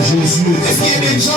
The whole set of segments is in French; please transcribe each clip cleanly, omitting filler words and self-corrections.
Jésus. Est-ce qu'il y a des gens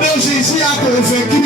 dont Jésus a convaincu?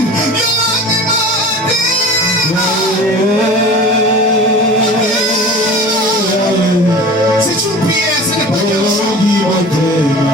C'est une prière, ce n'est pas quelque chose.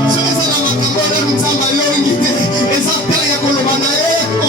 Ce n'est pas la macabole, nous sommes à l'unité. Et ça, il y a Kolomana. Oh,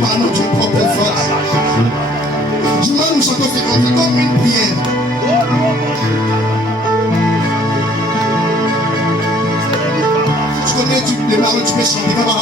par notre propre force. Je m'en nous chantons comme une prière. Tu connais les paroles, tu peux chanter comme ça.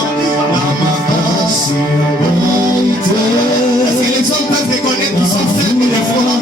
Est-ce que les hommes peuvent reconnaître qu'ils sont faibles des fois?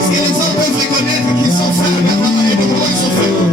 Est-ce que les hommes peuvent reconnaître qu'ils sont faibles et de quoi ils sont faibles?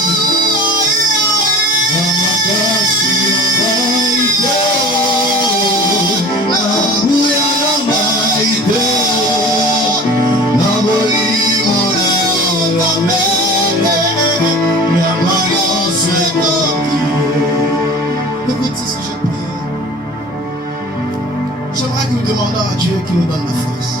J'aimerais que nous demandions à Dieu qui nous donne la force.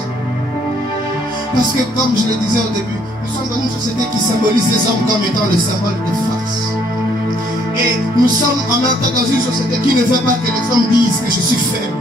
Parce que comme je le disais au début, nous sommes dans une société qui symbolise les hommes comme étant le symbole de force. Et nous sommes en même temps dans une société qui ne veut pas que les hommes disent que je suis faible.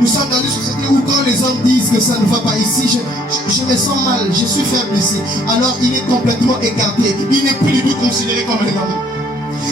Nous sommes dans une société où quand les hommes disent que ça ne va pas ici, je me sens mal, je suis faible ici. Alors il est complètement écarté. Il n'est plus du tout considéré comme un homme.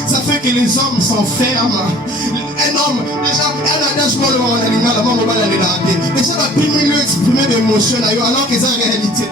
Ça fait que les hommes s'enferment. Un homme, déjà, déjà la primule exprimer d'émotion alors que c'est en réalité.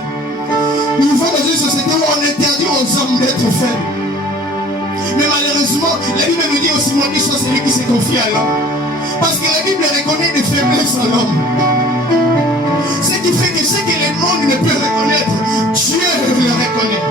Nous vivons dans une société où on interdit aux hommes d'être faibles. Mais malheureusement, la Bible nous dit aussi, mon Dieu soit celui qui se confie à l'homme. Parce que la Bible reconnaît des faiblesses en l'homme. Ce qui fait que ce que le monde ne peut reconnaître, Dieu le reconnaît.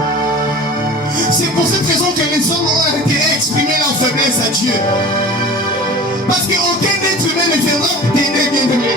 C'est pour cette raison que les hommes ont intérêt à exprimer leur faiblesse à Dieu. Parce qu'aucun être humain ne viendra t'aider, bien-aimé.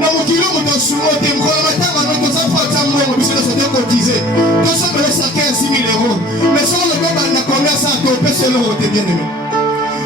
Dans mon kilo, mon temps, moi, t'es mon matin, maintenant, comme ça, pour attendre moi, je suis cotisé. Tout ça me laisse à 15 000 euros. Mais si on le met dans la commerce, ça a topé ce l'euro, t'es bien-aimé.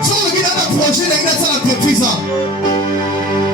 Si on le met dans le projet, il y a ça l'entreprise.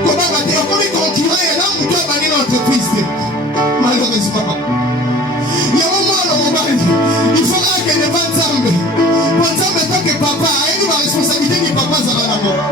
Comment va dire, comme il concurrent, il y a un mouton à dans l'entreprise. Malheureusement. Il y a un moment dans mon mari, il faudra que les ventes tombent. Pour ça, tant que papa, il a la responsabilité que papa ça va d'abord.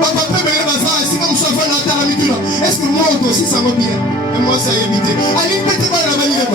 Papa peut me dire, si comme je suis dans la vie, est-ce que moi aussi ça va bien? Et moi ça a évité. Allez, peut-être pas la valise.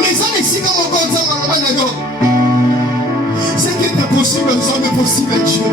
Mais ça, ici, comme on compte ça, on va d'accord. Ce qui est impossible, nous sommes possible avec Dieu.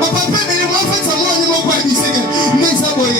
Papa peut me dire, moi, en fait, ça moi, je ne vais pas dire, mais ça va y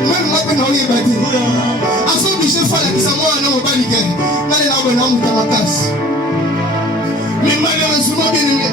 même moi, je ne vais pas dire. À son obligé, il faut que ça moi, je ne vais pas dire. Mais malheureusement, bien aimé,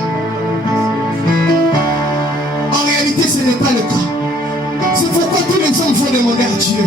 en réalité, ce n'est pas le cas. C'est pourquoi tous les hommes vont demander à Dieu.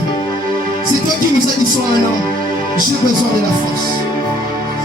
C'est toi qui nous as dit, sois un homme. J'ai besoin de la force.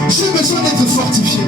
J'ai besoin d'être fortifié.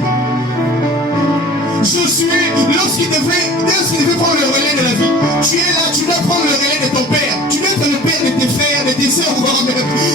Je suis, lorsqu'il devait prendre le relais de la vie, tu es là, tu dois prendre le relais de ton père. Tu dois être le père de tes frères, de tes soeurs,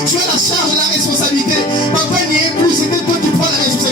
tu as la charge, la responsabilité. Papa n'y est plus, c'était toi qui prends la responsabilité.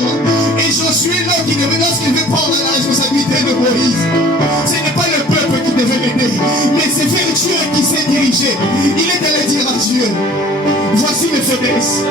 choses. Et Josué, là, lorsqu'il veut prendre la responsabilité de Moïse, ce n'est pas le peuple qui devait l'aider, mais c'est vers Dieu qui s'est dirigé. Il est allé dire à Dieu, voici mes faiblesses.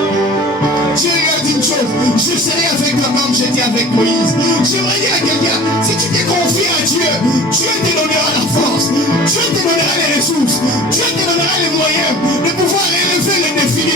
Dieu lui a dit une chose, je serai avec toi comme j'étais avec Moïse. J'aimerais dire à quelqu'un, si tu t'es confié à Dieu, Dieu te donnera la force, Dieu te donnera les ressources, Dieu te donnera les moyens de pouvoir élever les défis.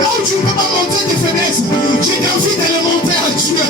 Là où tu ne peux pas monter tes faiblesses, je t'invite à les monter à Dieu.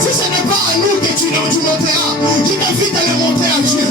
Si ce n'est pas à nous que tu monteras, je t'invite à les monter à Dieu.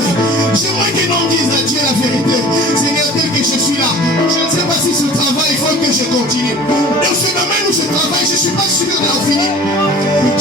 J'aimerais que l'on dise à Dieu la vérité. Seigneur, tel que je suis là, je ne sais pas si ce travail, il faut que je continue. Dans ce domaine où je travaille, je ne suis pas sûr d'en finir.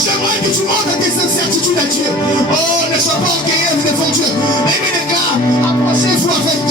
J'aimerais que tu montes à tes incertitudes à Dieu. Oh, ne sois pas orgueilleux devant Dieu. Aimez les gars, approchez-vous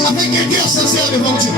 avec un cœur sincère devant Dieu.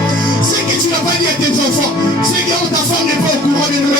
C'est que tu n'as pas dit à tes enfants. C'est que ta femme n'est pas au courant de nous.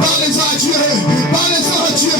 Parlez-en à Dieu. Parlez-en à Dieu.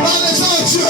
Parlez-en à Dieu.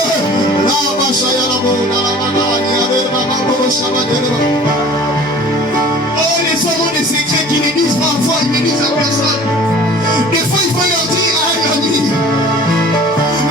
Oh, les hommes ont des secrets qui ne disent pas parfois, ils ne disent à personne. Des fois, il faut leur dire à un ami.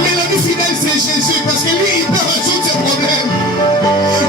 Mais l'ami fidèle, c'est Jésus, parce que lui, il peut résoudre ses problèmes.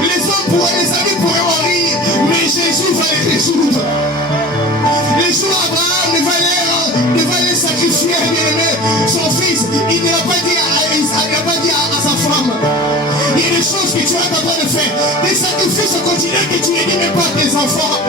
Les amis pourraient en rire, mais Jésus va les résoudre. Les jours Abraham ne va les sacrifier, son fils, il ne l'a pas dit à sa femme. Il y a des choses que tu es en train de faire, des sacrifices au quotidien que tu ne dis même pas à tes enfants.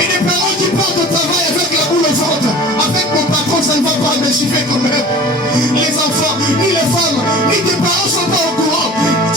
Et des parents qui partent au travail avec la boule au ventre, avec mon patron, ça ne va pas, mais j'y vais quand même. Les enfants, ni les femmes, ni tes parents ne sont pas au courant.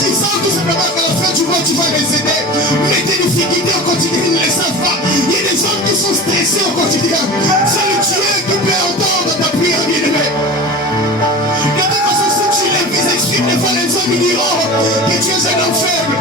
Ils savent tout simplement qu'à la fin du mois, tu vas les aider. Mais tes difficultés au quotidien, ils ne les savent pas. Il y a des hommes qui sont stressés au quotidien. C'est le Dieu qui peut entendre ta prière, bien-aimé. De toute façon, si tu les exprimes, des fois les hommes ils diront que tu es un homme faible.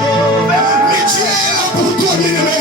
Mais Dieu est là pour toi, bien-aimé.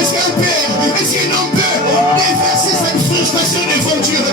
Est-ce qu'un père, est-ce qu'un homme peut déverser cette frustration devant Dieu?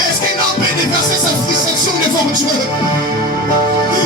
Est-ce qu'un homme peut déverser sa frustration devant Dieu?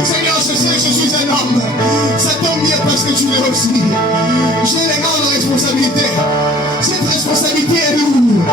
Seigneur, je sais que je suis un homme. Ça tombe bien parce que tu l'es aussi. J'ai les grandes responsabilités. Cette responsabilité est lourde.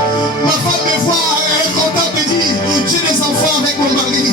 Ma femme me voit, elle est contente de dire j'ai des enfants avec mon mari.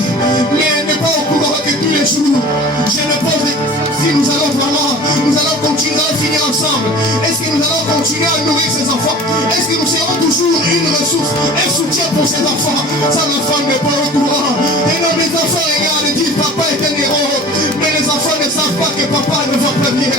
Mais elle n'est pas au courant que tous les jours, je me pose des questions si nous allons continuer à finir ensemble. Est-ce que nous allons continuer à nourrir ces enfants? Est-ce que nous serons toujours une ressource, un soutien pour ces enfants? Ça, ma femme n'est pas au courant. Et non, mes enfants regardent et disent papa est un héros. Mais les enfants ne savent pas que papa ne va pas bien.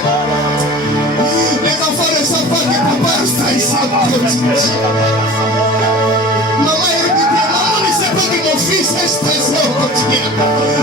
Les enfants ne savent pas que papa est stressé. Maman ne sait pas que mon fils est stressé au quotidien.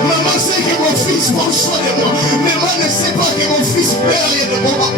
Maman sait que mon fils prend soin de moi. Mais maman ne sait pas que mon fils perd rien de moi.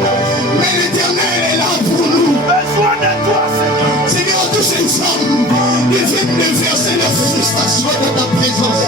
Mais l'Éternel est là pour nous. Besoin de toi, Seigneur. Seigneur, tous ces hommes viennent me verser leur frustration dans ta présence.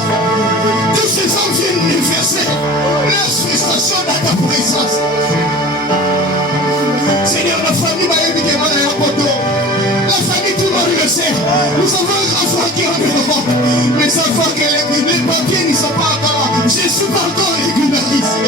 Tous ces hommes viennent me verser leur frustration dans ta présence. Seigneur, la famille m'a invité à la photo. La famille, tout le monde le sait. Nous avons un enfant qui est en Europe. Mais ça fait que les papiers ne sont pas encore. Je ne suis pas encore régularisé.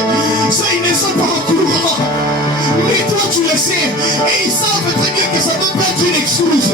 Ça, ils ne sont pas au courant. Mais toi, tu le sais. Et ils savent très bien que ça ne peut pas être une excuse.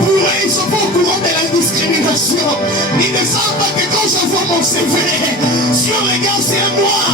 Pour eux, ils ne sont pas au courant de la discrimination. Ils ne savent pas que quand j'envoie mon CV, si on regarde, c'est un noir.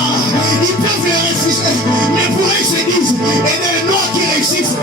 Ils peuvent le refuser. Mais pour eux, ils se disent, et les noirs qui réussissent,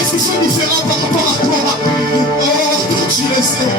est-ce qu'ils sont différents par rapport à toi? Oh, toi, tu le sais.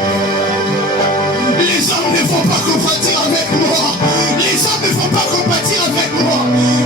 Les hommes ne vont pas compatir avec moi. Les hommes ne vont pas compatir avec moi.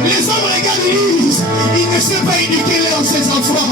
Les hommes regardent et disent, ils ne savent pas éduquer ses enfants.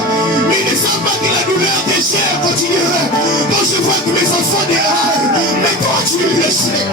Mais ils ne savent pas que la douleur des chairs continuera. Quand je vois que mes enfants déraillent, mais toi tu le sais.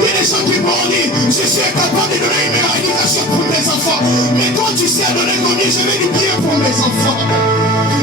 Il y a des gens qui m'ont dit, je suis capable de donner une meilleure éducation pour mes enfants. Mais toi tu sais donner combien je vais du bien pour mes enfants.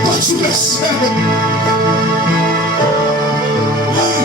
Toi tu le sais.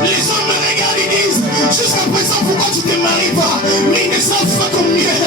Les hommes me regardent et disent, jusqu'à présent pourquoi tu ne te maries pas? Mais ils ne savent pas combien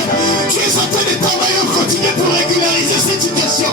tu es en train de travailler au quotidien pour régulariser cette situation.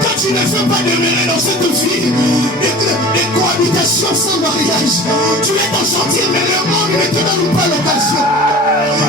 Quand tu ne fais pas demeurer dans cette vie de cohabitation sans mariage, tu es en chantier, mais le monde ne te donne pas l'occasion.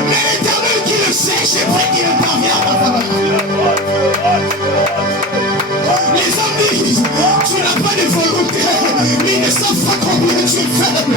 Mais l'Éternel qui le sait, c'est vrai qu'il intervient à ta faveur. Les hommes disent, tu n'as pas de volonté, mais ils ne savent pas combien tu es faible.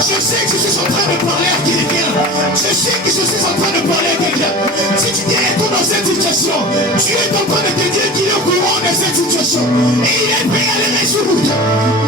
Je sais que je suis en train de parler à quelqu'un. Je sais que je suis en train de parler à quelqu'un. Si tu t'es dans cette situation, Dieu est en train de te dire qu'il est au courant de cette situation. Et il est prêt à les résoudre.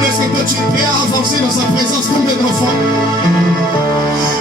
Est-ce que toi tu es prêt à avancer dans sa présence comme un enfant?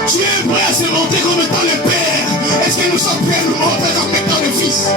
Tu es prêt à se montrer comme étant le Père? Est-ce que nous sommes prêts à nous montrer comme étant le Fils?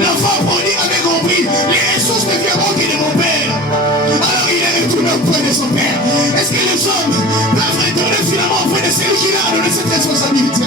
L'enfant prodigue avait compris, les ressources ne viendront que de mon Père. Alors il est retourné auprès de son Père. Est-ce que les hommes peuvent retourner finalement auprès de celui qui leur a donné cette responsabilité?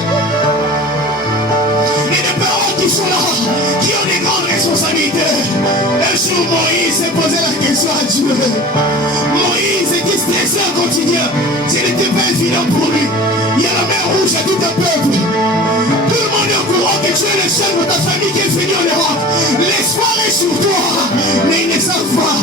Et des parents qui sont là, qui ont des grandes responsabilités. Un jour, Moïse s'est posé la question à Dieu. Moïse était stressé au quotidien. Ce n'était pas évident pour lui. Il y a la mer rouge à tout un peuple. Tout le monde est au courant que tu es le seul de ta famille qui est venu en Europe. L'espoir est sur toi. Mais ils ne savent pas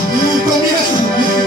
combien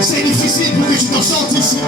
c'est difficile pour que tu t'en sortes ici.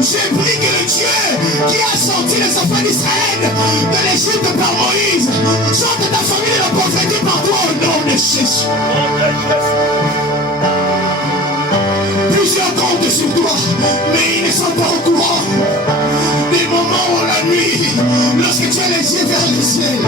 J'ai pris que le Dieu qui a sorti les enfants d'Israël de l'Égypte par Moïse sorte de ta famille de la pauvreté par toi au nom de Jésus. Plusieurs comptent sur toi, mais ils ne sont pas au courant des moments où la nuit, lorsque tu as les yeux vers le ciel.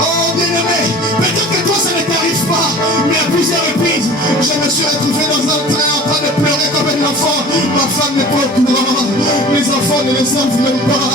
Oh bien-aimé, peut-être que toi ça ne t'arrive pas, mais à plusieurs reprises, je me suis retrouvé dans un train en train de pleurer comme un enfant. Ma femme n'est pas au courant, mes enfants ne le savent même pas,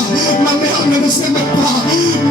ma mère ne le sait même pas.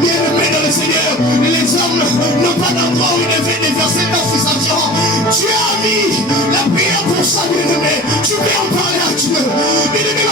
Bien-aimé dans le Seigneur, les hommes n'ont pas d'endroit où ils devaient déverser leur frustration. Tu as mis la prière pour ça, bien-aimé. Tu peux en parler à Dieu. Bien-aimé,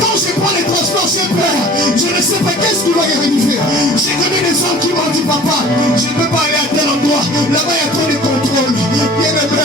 quand je prends les transports, j'ai peur. Je ne sais pas qu'est-ce qui va y arriver. J'ai connu des hommes qui m'ont dit, papa, je ne peux pas aller à tel endroit. Là-bas, il y a trop de contrôle. Bien-aimé,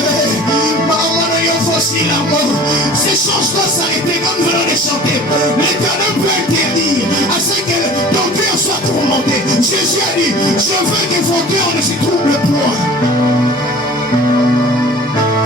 maman, il y a aussi la mort. Ces choses doivent s'arrêter comme nous venons de chanter. L'Éternel peut interdire à ce que ton cœur soit tourmenté. Jésus a dit, je veux que vos cœurs ne se troublent point.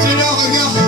Seigneur, regarde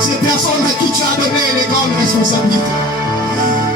ces personnes à qui tu as donné les grandes responsabilités.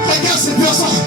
Regarde ces personnes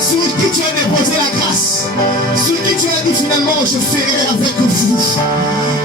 sur qui tu as déposé la grâce, sur qui tu as dit finalement je ferai avec vous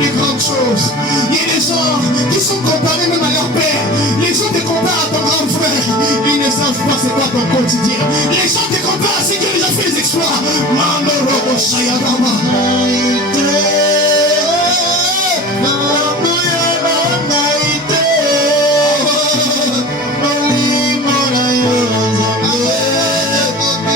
les grandes choses. Il y a des gens qui sont comparés même à leur père. Les gens te comparent à ton grand frère. Ils ne savent pas c'est quoi ton quotidien. Les gens te comparent à ceux qui ont déjà fait les exploits.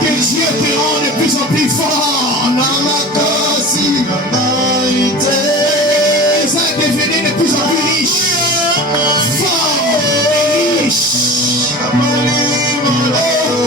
Que Dieu te rende de plus en plus fort. Ça a devenu de plus en plus riche. Fort et riche.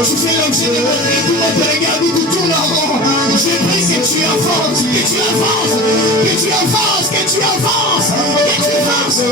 Tu fais l'objet de mon vie, tout le monde te regarde, tout tourne en rond. Je prie que tu avances, que tu avances, que tu avances, que tu avances, que tu avances.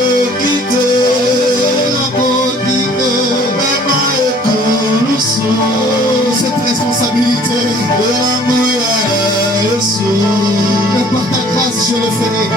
Cette responsabilité, mais par ta grâce je le ferai.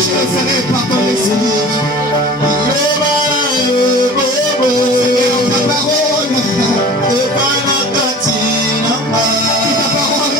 Je le ferai par ton esprit. Seigneur, ta parole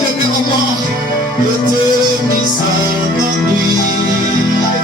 demeure en moi.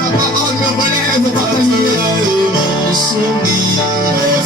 Ta parole me relève par ta lumière.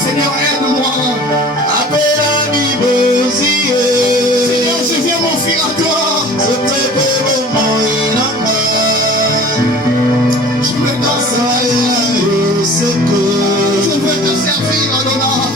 Seigneur, aide-moi. Seigneur, je viens m'offrir à toi. Je me donne. Je veux te servir, Adonai.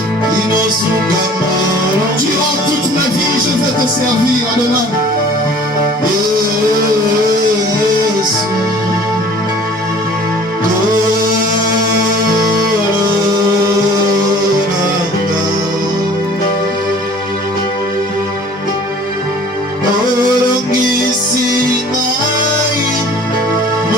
Durant toute ma vie, je veux te servir, Adonai.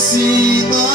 Sinai,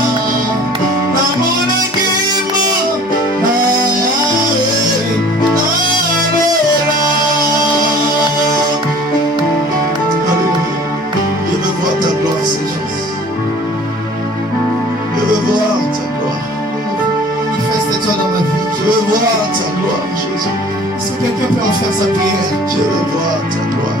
faire sa prière. Je veux voir ta gloire.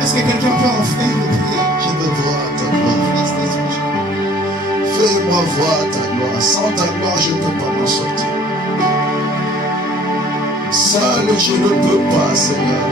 Est-ce que quelqu'un peut offrir une prière? Je veux voir ta gloire. Fais-moi voir ta gloire. Sans ta gloire, je ne peux pas m'en sortir. Seul, je ne peux pas, Seigneur.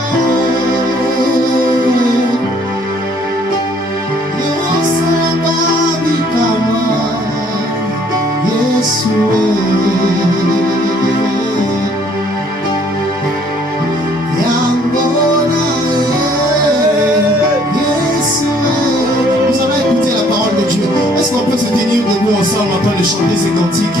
Vous avez écouté la parole de Dieu. Est-ce qu'on peut se tenir debout ensemble en train de chanter ces cantiques?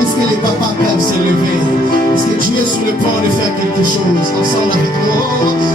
Est-ce que les papas peuvent se lever? Est-ce que Dieu est sur le point de faire quelque chose ensemble avec nous?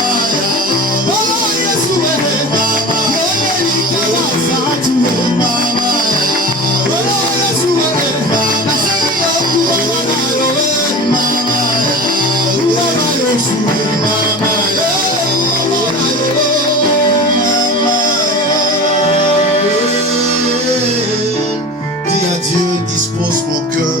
Dieu, dispose mon cœur.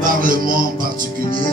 Parle-moi en particulier.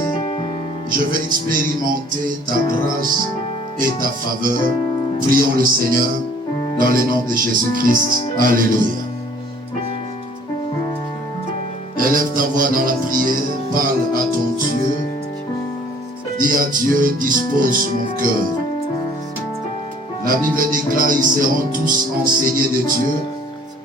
Je vais expérimenter ta grâce et ta faveur. Prions le Seigneur dans le nom de Jésus-Christ. Alléluia. Élève ta voix dans la prière. Parle à ton Dieu. Dis à Dieu, dispose mon cœur. La Bible déclare, ils seront tous enseignés de Dieu.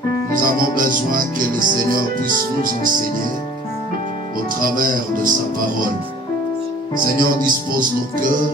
Nous avons besoin que le Seigneur puisse nous enseigner au travers de sa parole. Seigneur, dispose nos cœurs.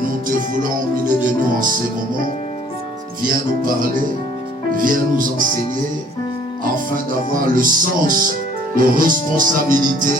Nous te voulons au milieu de nous en ce moment. Viens nous parler, viens nous enseigner, afin d'avoir le sens de responsabilité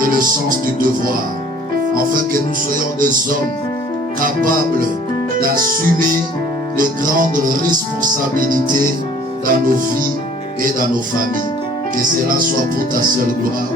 et le sens du devoir, afin que nous soyons des hommes capables d'assumer de grandes responsabilités dans nos vies et dans nos familles. Que cela soit pour ta seule gloire,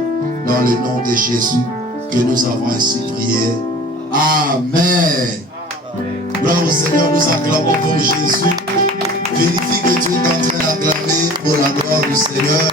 dans le nom de Jésus, que nous avons ainsi prié. Amen. Gloire au Seigneur, nous acclamons pour Jésus. Vérifie que tu es en train d'acclamer pour la gloire du Seigneur.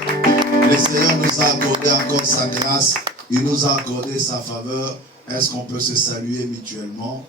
Le Seigneur nous a accordé encore sa grâce. Il nous a accordé sa faveur. Est-ce qu'on peut se saluer mutuellement?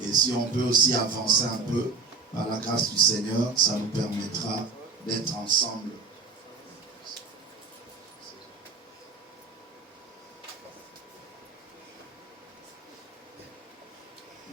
Et si on peut aussi avancer un peu par la grâce du Seigneur, ça nous permettra d'être ensemble.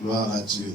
Gloire à Dieu.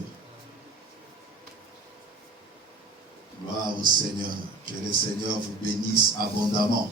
Gloire au Seigneur. Que le Seigneur vous bénisse abondamment.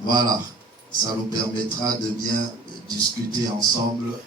Voilà. Ça nous permettra de bien discuter ensemble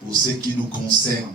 pour ce qui nous concerne.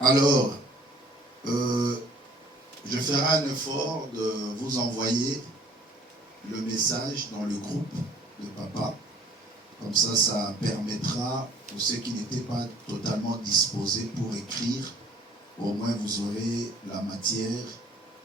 Alors, je ferai un effort de vous envoyer le message dans le groupe de papa. Comme ça, ça permettra pour ceux qui n'étaient pas totalement disposés pour écrire, au moins vous aurez la matière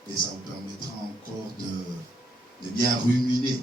et ça vous permettra encore de bien ruminer.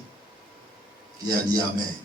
Qui a dit Amen.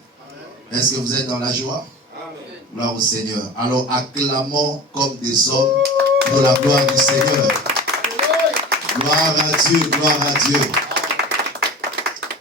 Est-ce que vous êtes dans la joie? Amen. Gloire au Seigneur. Alors acclamons comme des hommes pour la gloire du Seigneur. Gloire à Dieu, gloire à Dieu.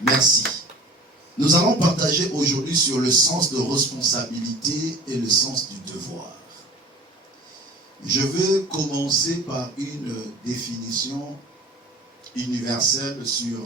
Merci. Nous allons partager aujourd'hui sur le sens de responsabilité et le sens du devoir. Je veux commencer par une définition universelle sur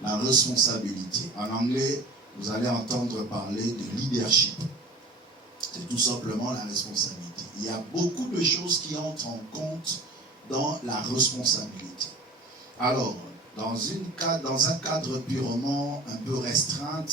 la responsabilité. En anglais, vous allez entendre parler de leadership. C'est tout simplement la responsabilité. Il y a beaucoup de choses qui entrent en compte dans la responsabilité. Alors, dans un cadre purement un peu restreint,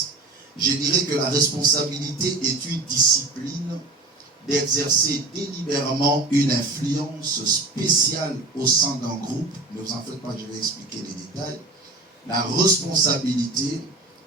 je dirais que la responsabilité est une discipline d'exercer délibérément une influence spéciale au sein d'un groupe. Ne vous en faites pas, je vais expliquer les détails. La responsabilité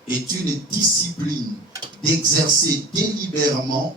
est une discipline d'exercer délibérément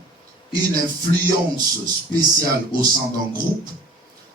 une influence spéciale au sein d'un groupe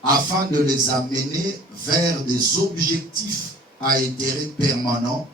afin de les amener vers des objectifs à intérêt permanent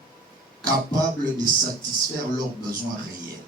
capables de satisfaire leurs besoins réels.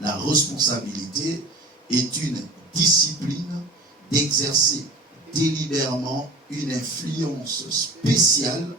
La responsabilité est une discipline d'exercer délibérément une influence spéciale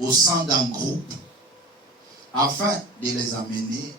au sein d'un groupe afin de les amener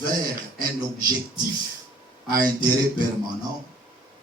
vers un objectif à intérêt permanent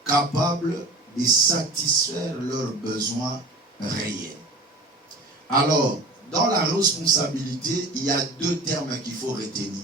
capable de satisfaire leurs besoins réels. Alors, dans la responsabilité, il y a deux termes qu'il faut retenir.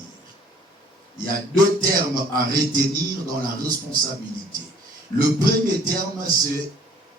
Il y a deux termes à retenir dans la responsabilité. Le premier terme, c'est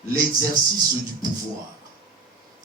l'exercice du pouvoir.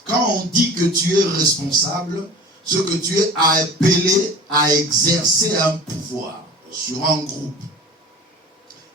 Quand on dit que tu es responsable, c'est que tu es appelé à exercer un pouvoir sur un groupe.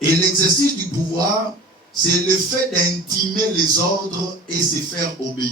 Et l'exercice du pouvoir, c'est le fait d'intimer les ordres et se faire obéir.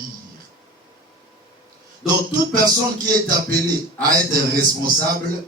Donc, toute personne qui est appelée à être responsable,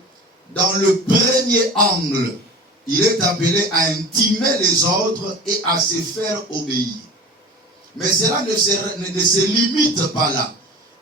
dans le premier angle, il est appelé à intimer les ordres et à se faire obéir. Mais cela ne se limite pas là.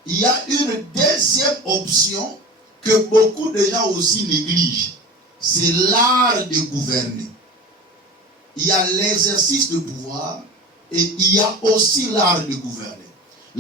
Il y a une deuxième option que beaucoup de gens aussi négligent. C'est l'art de gouverner. Il y a l'exercice de pouvoir et il y a aussi l'art de gouverner.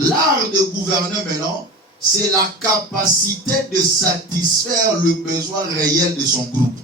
L'art de gouverner maintenant, c'est la capacité de satisfaire le besoin réel de son groupe.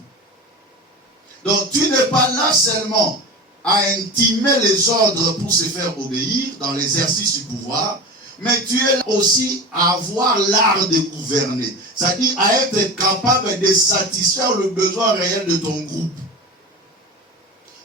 Donc tu n'es pas là seulement à intimer les ordres pour se faire obéir dans l'exercice du pouvoir, mais tu es là aussi à avoir l'art de gouverner. C'est-à-dire à être capable de satisfaire le besoin réel de ton groupe.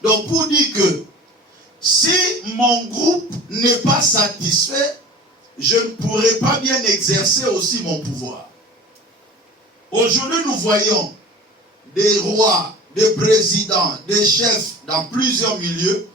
Donc pour dire que si mon groupe n'est pas satisfait, je ne pourrai pas bien exercer aussi mon pouvoir. Aujourd'hui, nous voyons des rois, des présidents, des chefs dans plusieurs milieux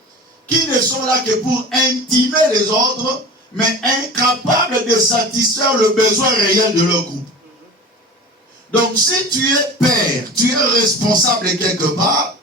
qui ne sont là que pour intimer les ordres, mais incapables de satisfaire le besoin réel de leur groupe. Donc si tu es père, tu es responsable quelque part,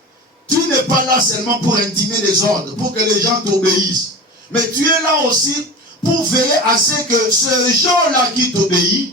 tu n'es pas là seulement pour intimer les ordres, pour que les gens t'obéissent. Mais tu es là aussi pour veiller à ce que ces gens-là qui t'obéissent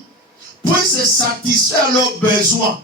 puissent satisfaire leurs besoins.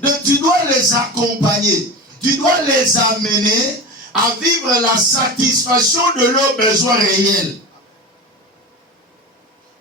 Donc tu dois les accompagner, tu dois les amener à vivre la satisfaction de leurs besoins réels.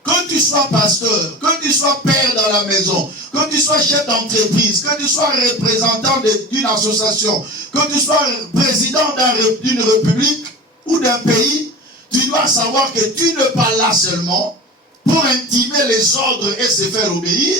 Que tu sois pasteur, que tu sois père dans la maison, que tu sois chef d'entreprise, que tu sois représentant d'une association, que tu sois président d'une république ou d'un pays, tu dois savoir que tu n'es pas là seulement pour intimer les ordres et se faire obéir,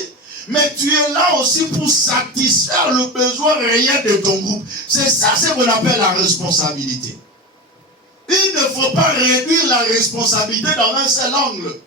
mais tu es là aussi pour satisfaire le besoin réel de ton groupe. C'est ça ce qu'on appelle la responsabilité. Il ne faut pas réduire la responsabilité dans un seul angle.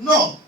Non.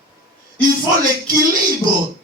Il faut l'équilibre.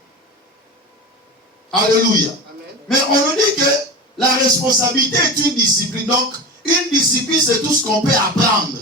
Alléluia. Amen. Mais on nous dit que la responsabilité est une discipline. Donc, une discipline, c'est tout ce qu'on peut apprendre.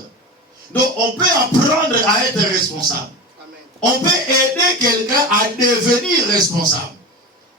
Donc, on peut apprendre à être responsable. Amen. On peut aider quelqu'un à devenir responsable.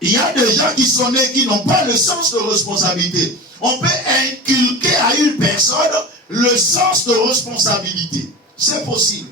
Il y a des gens qui sont nés qui n'ont pas le sens de responsabilité. On peut inculquer à une personne le sens de responsabilité. C'est possible.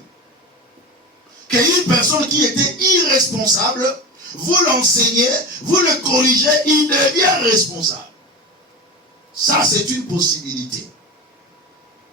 Qu'une personne qui était irresponsable, vous l'enseignez, vous le corrigez, il devient responsable. Ça, c'est une possibilité.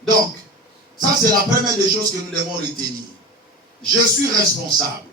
Donc, ça, c'est la première des choses que nous devons retenir. Je suis responsable.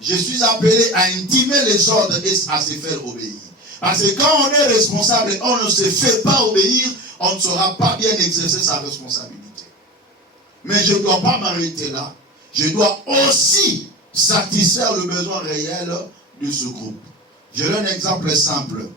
Je suis appelé à intimer les ordres et à se faire obéir. Parce que quand on est responsable et on ne se fait pas obéir, on ne saura pas bien exercer sa responsabilité. Mais je ne dois pas m'arrêter là. Je dois aussi satisfaire le besoin réel de ce groupe. Je donne un exemple simple.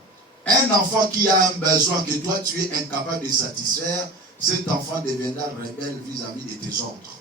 Un enfant qui a un besoin que toi tu es incapable de satisfaire, cet enfant deviendra rebelle vis-à-vis de tes ordres.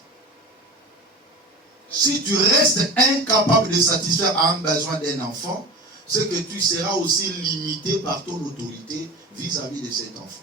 Si tu restes incapable de satisfaire un besoin d'un enfant, c'est que tu seras aussi limité par ton autorité vis-à-vis de cet enfant.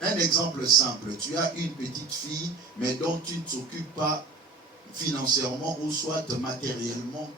Un exemple simple, tu as une petite fille, mais dont tu ne t'occupes pas financièrement ou soit matériellement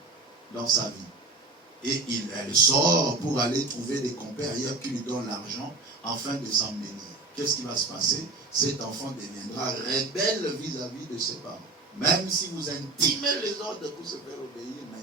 dans sa vie. Et elle sort pour aller trouver des compères ailleurs qui lui donnent l'argent afin de s'emmener. Qu'est-ce qui va se passer? Cet enfant deviendra rebelle vis-à-vis de ses parents. Même si vous intimez les ordres pour se faire obéir, mais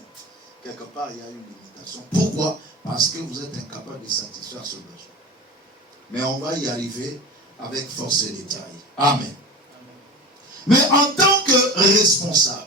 quelque part il y a une limitation. Pourquoi? Parce que vous êtes incapable de satisfaire ce besoin. Mais on va y arriver avec force et détail. Amen. Mais en tant que responsable,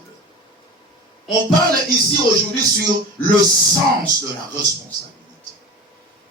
on parle ici aujourd'hui sur le sens de la responsabilité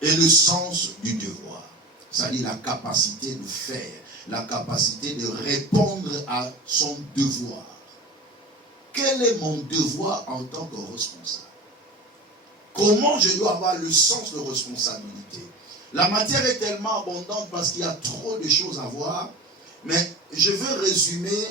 et le sens du devoir. C'est-à-dire la capacité de faire, la capacité de répondre à son devoir. Quel est mon devoir en tant que responsable? Comment je dois avoir le sens de responsabilité? La matière est tellement abondante parce qu'il y a trop de choses à voir. Mais je veux résumer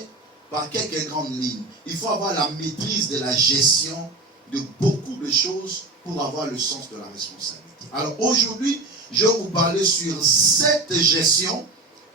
par quelques grandes lignes. Il faut avoir la maîtrise de la gestion de beaucoup de choses pour avoir le sens de la responsabilité. Alors aujourd'hui, je vais vous parler sur cette gestion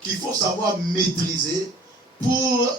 qu'il faut savoir maîtriser pour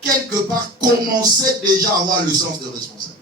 quelque part commencer déjà à avoir le sens de responsabilité.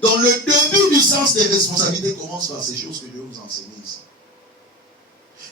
Donc le début du sens des responsabilités commence par ces choses que je vais vous enseigner ici.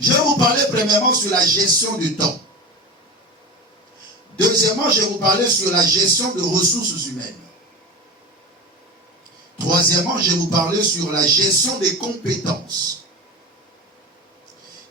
Je vais vous parler premièrement sur la gestion du temps. Deuxièmement, je vais vous parler sur la gestion de ressources humaines. Troisièmement, je vais vous parler sur la gestion des compétences.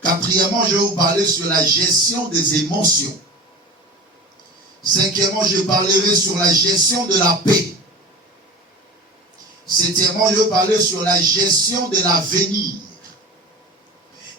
Quatrièmement, je vais vous parler sur la gestion des émotions. Cinquièmement, je parlerai sur la gestion de la paix. Septièmement, je vais parler sur la gestion de l'avenir.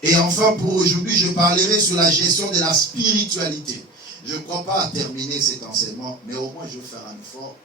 Et enfin, pour aujourd'hui, je parlerai sur la gestion de la spiritualité. Je ne crois pas à terminer cet enseignement, mais au moins je vais faire un effort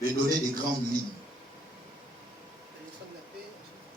de donner des grandes lignes.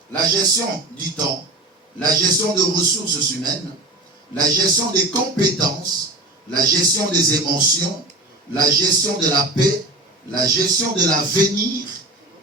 La gestion du temps, la gestion de ressources humaines, la gestion des compétences, la gestion des émotions, la gestion de la paix, la gestion de l'avenir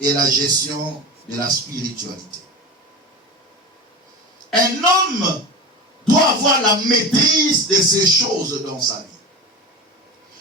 et la gestion de la spiritualité. Un homme doit avoir la maîtrise de ces choses dans sa vie.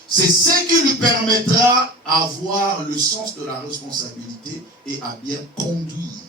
C'est ce qui lui permettra d'avoir le sens de la responsabilité et à bien conduire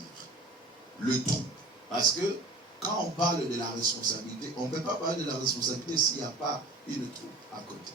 le tout. Parce que quand on parle de la responsabilité, on ne peut pas parler de la responsabilité s'il n'y a pas une troupe à côté.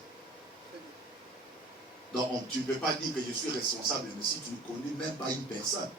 Donc tu ne peux pas dire que je suis responsable, mais si tu ne connais même pas une personne.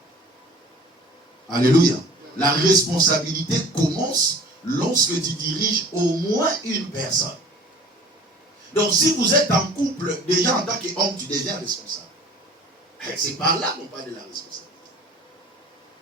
Alléluia. La responsabilité commence lorsque tu diriges au moins une personne. Donc si vous êtes en couple, déjà en tant qu'homme, tu deviens responsable. C'est par là qu'on parle de la responsabilité.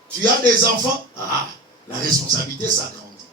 Tu as des enfants, la responsabilité s'agrandit.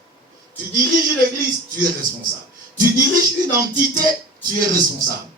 Tu diriges l'église, tu es responsable. Tu diriges une entité, tu es responsable.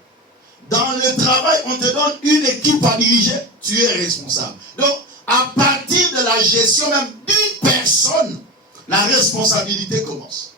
Dans le travail, on te donne une équipe à diriger, tu es responsable. Donc, à partir de la gestion même d'une personne, la responsabilité commence.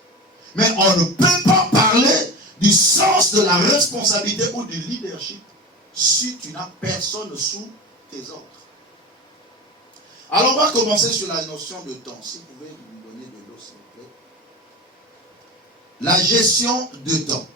Mais on ne peut pas parler du sens de la responsabilité ou du leadership si tu n'as personne sous tes ordres. Alors, on va commencer sur la notion de temps. Si vous pouvez me donner de l'eau, s'il vous plaît. La gestion de temps.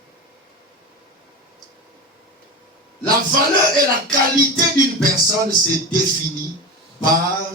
La valeur et la qualité d'une personne c'est définie par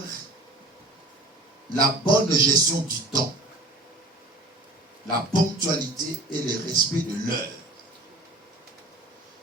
la bonne gestion du temps, la ponctualité et le respect de l'heure.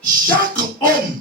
Chaque homme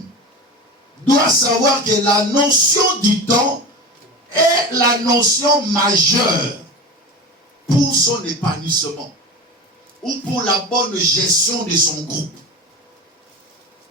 doit savoir que la notion du temps est la notion majeure pour son épanouissement ou pour la bonne gestion de son groupe.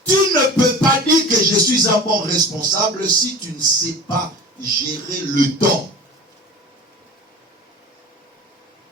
Tu ne peux pas dire que je suis un bon responsable si tu ne sais pas gérer le temps.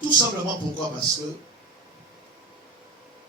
Tout simplement pourquoi? Parce que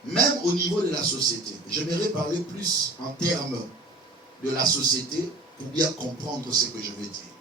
même au niveau de la société, j'aimerais parler plus en termes de la société pour bien comprendre ce que je veux dire.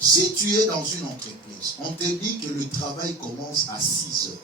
Si tu es dans une entreprise, on te dit que le travail commence à 6 heures.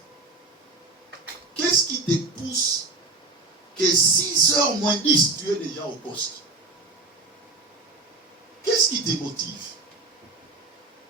Qu'est-ce qui te pousse que 6 heures moins 10, tu es déjà au poste? Qu'est-ce qui te motive?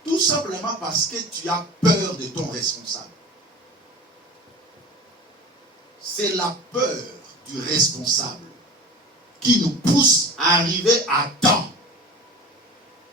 Tout simplement parce que tu as peur de ton responsable. C'est la peur du responsable qui nous pousse à arriver à temps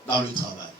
dans le travail.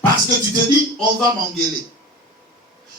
Parce que tu te dis, on va m'engueuler.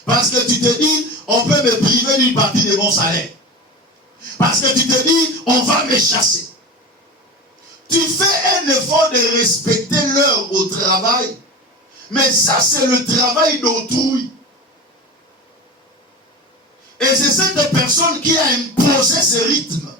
Parce que tu te dis, on peut me priver d'une partie de mon salaire. Parce que tu te dis, on va me chasser. Tu fais un effort de respecter l'heure au travail, mais ça c'est le travail d'autrui. Et c'est cette personne qui a imposé ce rythme.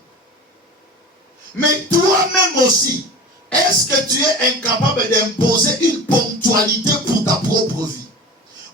Mais toi-même aussi, est-ce que tu es incapable d'imposer une ponctualité pour ta propre vie?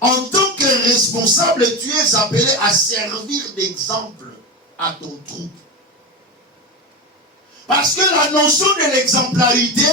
En tant que responsable, tu es appelé à servir d'exemple à ton troupe. Parce que la notion de l'exemplarité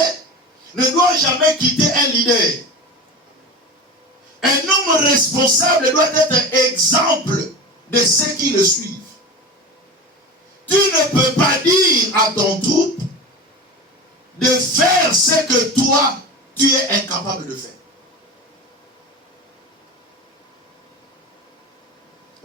ne doit jamais quitter un leader. Un homme responsable doit être exemple de ceux qui le suivent. Tu ne peux pas dire à ton troupe de faire ce que toi, tu es incapable de faire.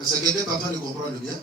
Est-ce que quelqu'un est en train de comprendre bien?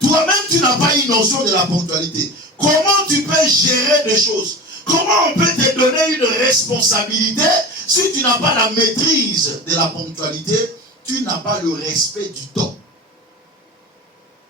Toi-même, tu n'as pas une notion de la ponctualité. Comment tu peux gérer des choses? Comment on peut te donner une responsabilité si tu n'as pas la maîtrise de la ponctualité? Tu n'as pas le respect du temps.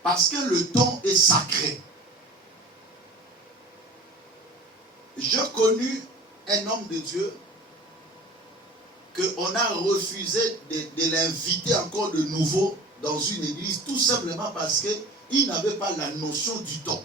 Parce que le temps est sacré. J'ai connu un homme de Dieu qu'on a refusé de l'inviter encore de nouveau dans une église, tout simplement parce qu'il n'avait pas la notion du temps.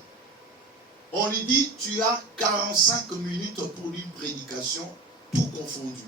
On lui dit, tu as 45 minutes pour une prédication, tout confondu.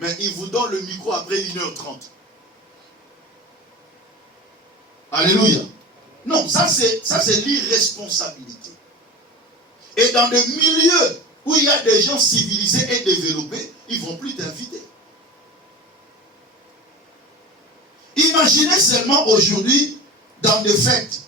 Mais il vous donne le micro après 1h30. Alléluia. Non, ça c'est l'irresponsabilité. Et dans des milieux où il y a des gens civilisés et développés, ils ne vont plus t'inviter. Imaginez seulement aujourd'hui, dans des fêtes,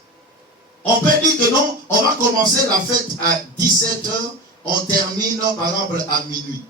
on peut dire que non, on va commencer la fête à 17h, on termine par exemple à minuit.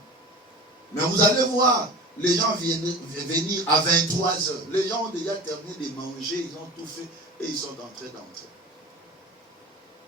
Mais vous allez voir, les gens viennent venir à 23h. Les gens ont déjà terminé de manger, ils ont tout fait et ils sont en train d'entrer.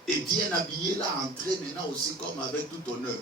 Et bien habillés là, entrer maintenant aussi comme avec tout honneur.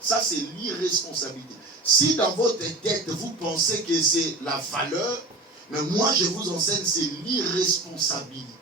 Ça c'est l'irresponsabilité. Si dans votre tête vous pensez que c'est la valeur, mais moi je vous enseigne c'est l'irresponsabilité.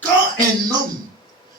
Quand un homme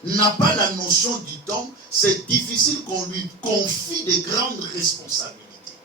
n'a pas la notion du temps, c'est difficile qu'on lui confie de grandes responsabilités.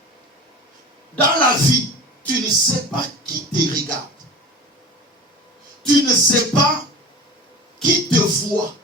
Dans la vie, tu ne sais pas qui te regarde. Tu ne sais pas qui te voit.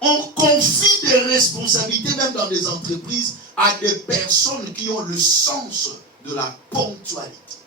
On confie des responsabilités, même dans des entreprises, à des personnes qui ont le sens de la ponctualité.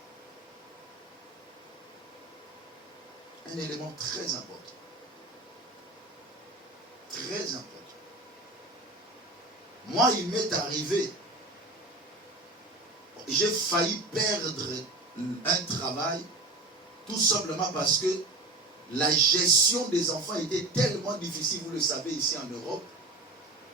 Un élément très important. Très important. Moi, il m'est arrivé, j'ai failli perdre un travail tout simplement parce que la gestion des enfants était tellement difficile, vous le savez ici en Europe,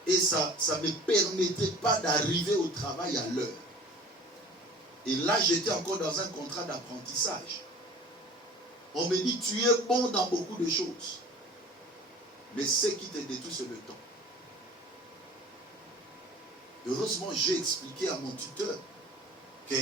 et ça ne me permettait pas d'arriver au travail à l'heure. Et là, j'étais encore dans un contrat d'apprentissage. On me dit, tu es bon dans beaucoup de choses. Mais ce qui te détruit, c'est le temps. Heureusement, j'ai expliqué à mon tuteur que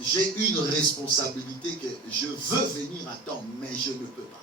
j'ai une responsabilité, que je veux venir à temps, mais je ne peux pas.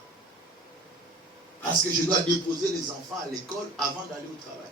Parce que je dois déposer les enfants à l'école avant d'aller au travail.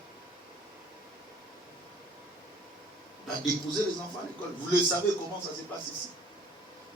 Je dois déposer les enfants à l'école. Vous le savez comment ça se passe ici.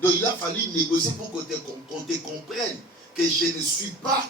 Donc il a fallu négocier pour qu'on te comprenne que je ne suis pas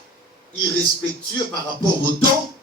irrespectueux par rapport au temps,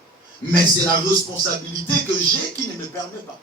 mais c'est la responsabilité que j'ai qui ne me permet pas.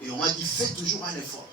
Et on m'a dit, fais toujours un effort.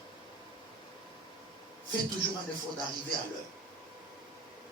Fais toujours un effort d'arriver à l'heure.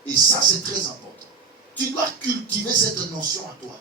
Et ça, c'est très important. Tu dois cultiver cette notion à toi.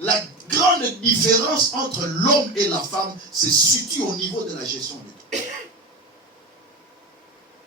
La grande différence entre l'homme et la femme se situe au niveau de la gestion du temps.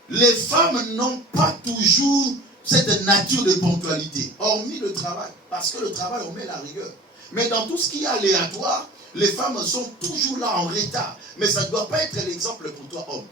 Les femmes n'ont pas toujours cette nature de ponctualité, hormis le travail, parce que le travail, on met la rigueur. Mais dans tout ce qui est aléatoire, les femmes sont toujours là en retard. Mais ça ne doit pas être l'exemple pour toi, homme.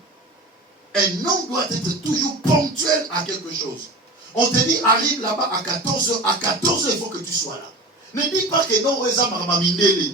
Un homme doit être toujours ponctuel à quelque chose. On te dit, arrive là-bas à 14h. À 14h, il faut que tu sois là. Ne dis pas que non,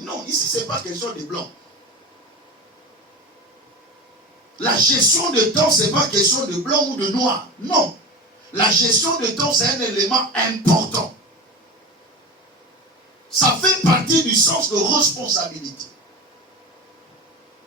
non, ici, ce n'est pas question de blanc. La gestion de temps, ce n'est pas question de blanc ou de noir. Non. La gestion de temps, c'est un élément important. Ça fait partie du sens de responsabilité.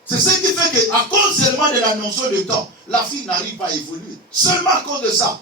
C'est ce qui fait qu'à cause seulement de la notion de temps, la fille n'arrive pas à évoluer. Seulement à cause de ça,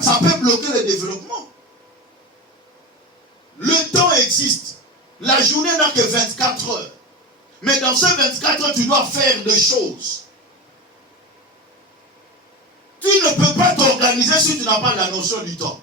ça peut bloquer le développement. Le temps existe. La journée n'a que 24 heures. Mais dans ces 24 heures, tu dois faire des choses. Tu ne peux pas t'organiser si tu n'as pas la notion du temps.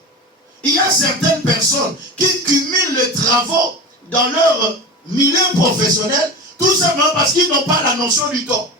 Il y a certaines personnes qui cumulent les travaux dans leur milieu professionnel tout simplement parce qu'ils n'ont pas la notion du temps.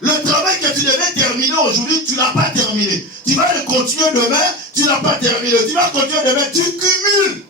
Le travail que tu devais terminer aujourd'hui, tu ne l'as pas terminé. Tu vas le continuer demain, tu n'as pas terminé. Tu vas continuer demain, tu cumules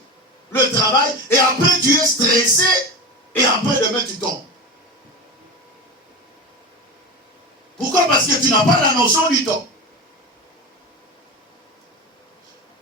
le travail et après tu es stressé et après demain tu tombes. Pourquoi? Parce que tu n'as pas la notion du temps.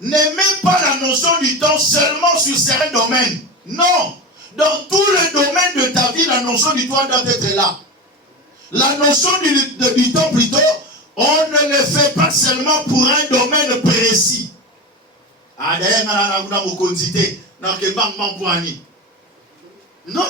N'aie même pas la notion du temps seulement sur certains domaines. Non. Dans tous les domaines de ta vie, la notion du temps doit être là. La notion du temps plutôt, on ne le fait pas seulement pour un domaine précis. Non.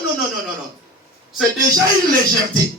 C'est déjà une légèreté.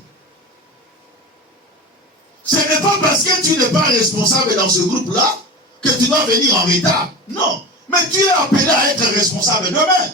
Ce n'est pas parce que tu n'es pas responsable dans ce groupe-là que tu dois venir en retard. Non. Mais tu es appelé à être responsable demain.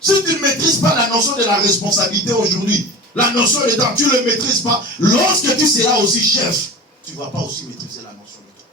Si tu ne maîtrises pas la notion de la responsabilité aujourd'hui, la notion de temps, tu ne le maîtrises pas, lorsque tu seras aussi chef, tu ne vas pas aussi maîtriser la notion de temps.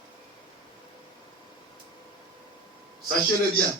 Sachez-le bien,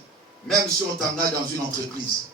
même si on t'engage dans une entreprise,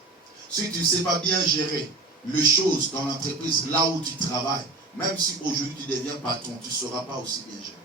si tu ne sais pas bien gérer les choses dans l'entreprise, là où tu travailles, même si aujourd'hui tu deviens patron, tu ne sauras pas aussi bien gérer.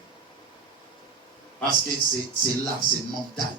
Parce que c'est là, c'est mental.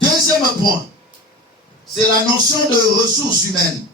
Deuxième point, c'est la notion de ressources humaines.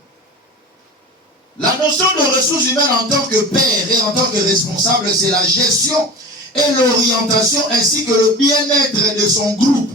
La notion de ressources humaines en tant que père et en tant que responsable, c'est la gestion et l'orientation ainsi que le bien-être de son groupe.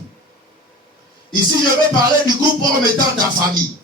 Ici, je vais parler du groupe comme étant ta famille.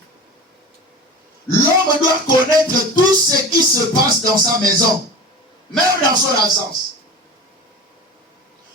L'homme doit connaître tout ce qui se passe dans sa maison, même dans son absence.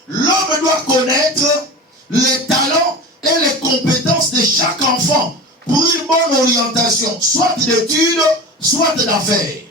L'homme doit connaître les talents et les compétences de chaque enfant pour une bonne orientation, soit d'études, soit d'affaires,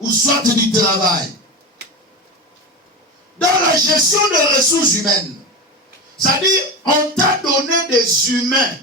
ou soit du travail. Dans la gestion des ressources humaines, c'est-à-dire, on t'a donné des humains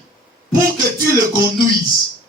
pour que tu les conduises.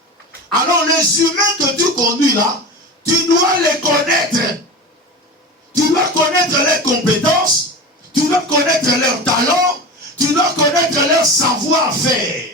Alors, les humains que tu conduis là, tu dois les connaître. Tu dois connaître leurs compétences, tu dois connaître leurs talents, tu dois connaître leur savoir-faire.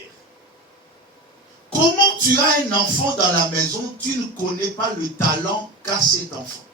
Comment tu as un enfant dans la maison, tu ne connais pas le talent qu'a cet enfant?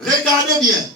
Regardez bien.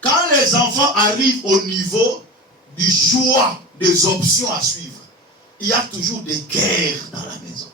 Quand les enfants arrivent au niveau du choix des options à suivre, il y a toujours des guerres dans la maison.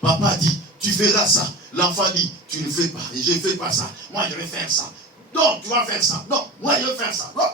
Papa dit, tu feras ça. L'enfant dit, tu ne fais pas. Et je ne fais pas ça. Moi, je vais faire ça. Non, tu vas faire ça. Non, moi, je vais faire ça. Non.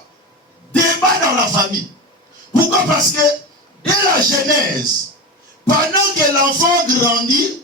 Débat dans la famille. Pourquoi? Parce que dès la genèse, pendant que l'enfant grandit,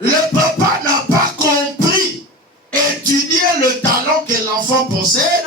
le papa n'a pas compris étudier le talent que l'enfant possède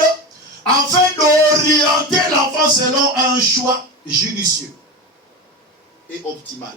afin d'orienter l'enfant selon un choix judicieux et optimal.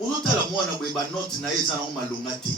Ozotala mwana boyeba note na eza na malonga te.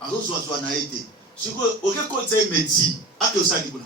Azozwazwa na ete. Siko okekonza médecine ake osali kuna.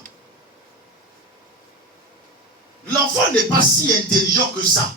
L'enfant n'est pas si intelligent que ça.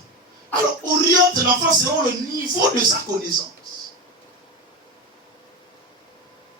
Alors oriente l'enfant selon le niveau de sa connaissance.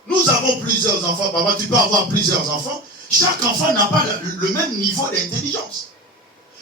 Nous avons plusieurs enfants, papa, tu peux avoir plusieurs enfants. Chaque enfant n'a pas le même niveau d'intelligence.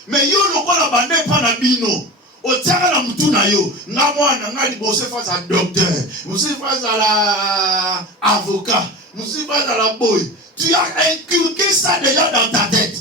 Mais yo lokola bande pa na bino. O tiaka na mutu na yo, nga mwana nga libose face à docteur, musi face à la avocat, musi face à la boy. Tu as inculqué ça déjà dans ta tête.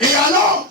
Et alors,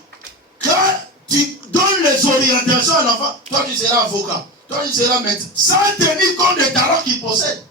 quand tu donnes les orientations à l'enfant, toi tu seras avocat, toi tu seras maître, sans tenir compte des talents qu'il possède.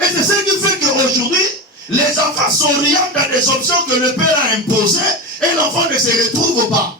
Et c'est ce qui fait qu'aujourd'hui, les enfants s'orientent dans des options que le père a imposées et l'enfant ne se retrouve pas.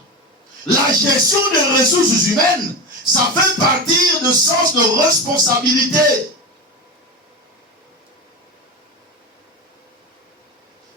La gestion des ressources humaines, ça fait partie du sens de responsabilité.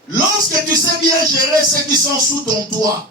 Lorsque tu sais bien gérer ceux qui sont sous ton toit,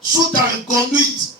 sous ta conduite,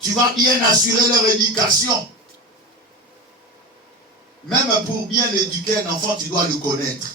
tu vas bien assurer leur éducation. Même pour bien éduquer un enfant, tu dois le connaître.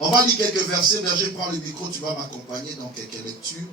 On va lire quelques versets. Berger, prends le micro, tu vas m'accompagner dans quelques lectures.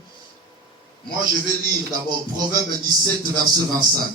Moi, je vais lire d'abord Proverbe 17, verset 25.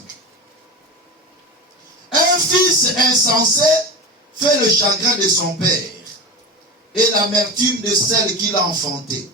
Un fils insensé fait le chagrin de son père et l'amertume de celle qui l'a enfanté.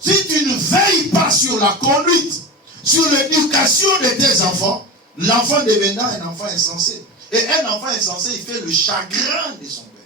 Si tu ne veilles pas sur la conduite, sur l'éducation de tes enfants, l'enfant deviendra un enfant insensé. Et un enfant insensé, il fait le chagrin de son père.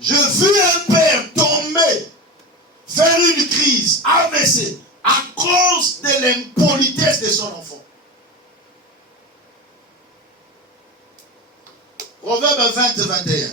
Je vis un père tomber, faire une crise, AVC, à cause de l'impolitesse de son enfant. Proverbe 20, 21.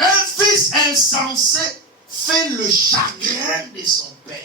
Un fils insensé fait le chagrin de son père.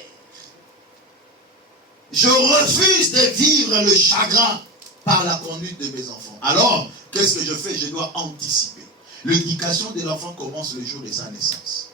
Je refuse de vivre le chagrin par la conduite de mes enfants. Alors, qu'est-ce que je fais? Je dois anticiper. L'éducation de l'enfant commence le jour de sa naissance.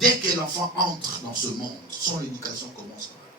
Dès que l'enfant entre dans ce monde, son éducation commence par là.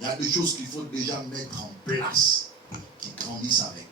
Il y a des choses qu'il faut déjà mettre en place, qui grandissent avec.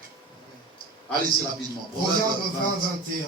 Allez-y rapidement. Proverbe 20-21.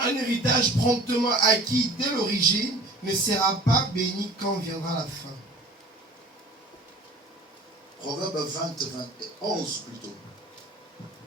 Un héritage promptement acquis dès l'origine ne sera pas béni quand viendra la fin. Proverbe 11 plutôt.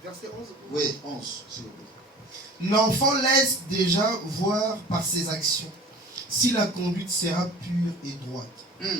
Verset 11. Oui, 11, s'il vous plaît. L'enfant laisse déjà voir par ses actions si la conduite sera pure et droite.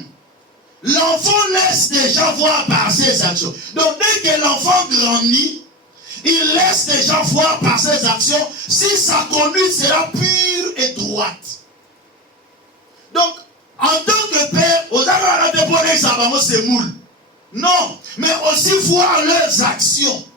L'enfant laisse déjà voir par ses actions. Donc dès que l'enfant grandit, il laisse déjà voir par ses actions si sa conduite sera pure et droite. Donc, en tant que père, aux amis, c'est moule. Non, mais aussi voir leurs actions.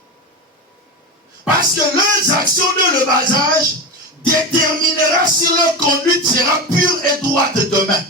Parce que leurs actions de le bas âge déterminera si leur conduite sera pure et droite demain.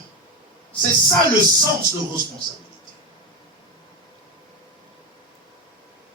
C'est ça le sens de responsabilité.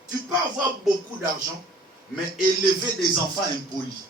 Tu peux avoir beaucoup d'argent, mais élever des enfants impolis.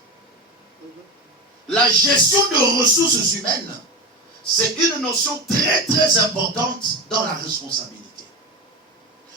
La gestion de ressources humaines, c'est une notion très très importante dans la responsabilité.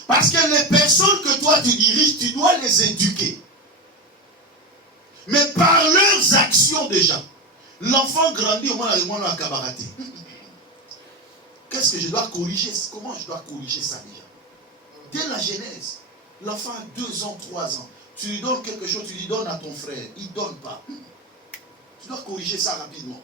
Parce que les personnes que toi tu diriges, tu dois les éduquer. Mais par leurs actions déjà, l'enfant grandit au moins à cabaraté. Qu'est-ce que je dois corriger? Comment je dois corriger ça déjà? Dès la genèse, l'enfant a 2 ans, 3 ans. Tu lui donnes quelque chose, tu lui donnes à ton frère. Il ne donne pas. Tu dois corriger ça rapidement.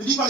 Ne dis pas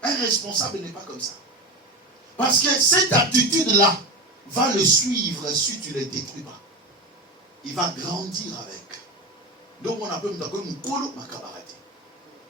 un responsable n'est pas comme ça. Parce que cette attitude-là va le suivre si tu ne le détruis pas. Il va grandir avec. Donc on appelle ça comme un colo makabarate.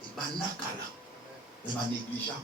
Et banakala. Et négligeable.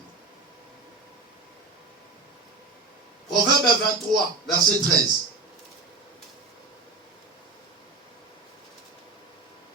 Proverbe 23, verset 13.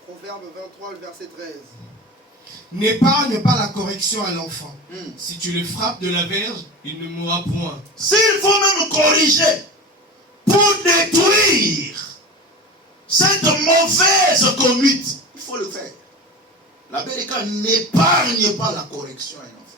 Proverbe 23, le verset 13. N'épargne pas la correction à l'enfant. Si tu le frappes de la verge, il ne mourra point. S'il faut même corriger pour détruire cette mauvaise conduite, il faut le faire. La Béréka n'épargne pas la correction à un enfant.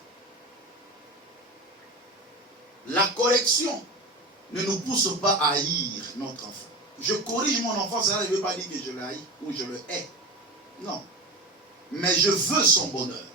La correction ne nous pousse pas à haïr notre enfant. Je corrige mon enfant, ça ne veut pas dire que je le haïs ou je le hais. Non. Mais je veux son bonheur.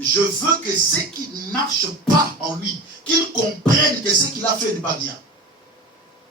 Je veux que ce qui ne marche pas en lui, qu'il comprenne que ce qu'il a fait n'est pas bien.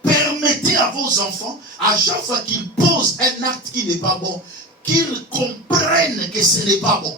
Permettez à vos enfants, à chaque fois qu'ils posent un acte qui n'est pas bon, qu'ils comprennent que ce n'est pas bon.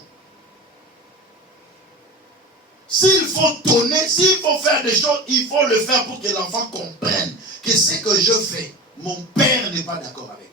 S'il faut donner, s'il faut faire des choses, il faut le faire pour que l'enfant comprenne que ce que je fais, mon père n'est pas d'accord avec.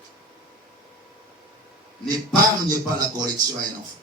N'épargne pas la correction à un enfant.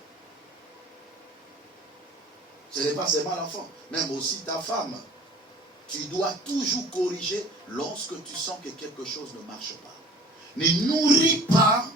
Ce n'est pas seulement l'enfant, même aussi ta femme. Tu dois toujours corriger lorsque tu sens que quelque chose ne marche pas. Ne nourris pas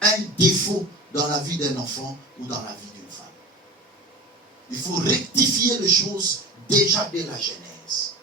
un défaut dans la vie d'un enfant ou dans la vie d'une femme. Il faut rectifier les choses déjà dès la genèse.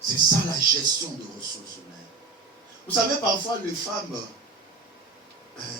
C'est ça la gestion de ressources humaines. Vous savez, parfois les femmes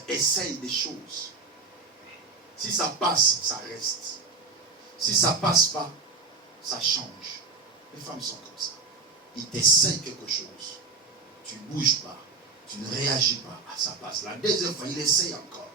essayent des choses. Si ça passe, ça reste. Si ça passe pas, ça change. Les femmes sont comme ça. Ils t'essayent quelque chose. Tu ne bouges pas. Tu ne réagis pas. Ah, ça passe. La deuxième fois, il essaye encore.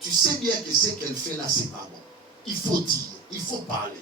Tu sais bien que ce qu'elle fait là, c'est pas bon. Il faut dire, il faut parler.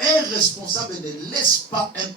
Un responsable ne laisse pas une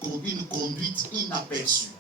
conduite inaperçue.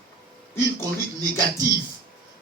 Une conduite négative.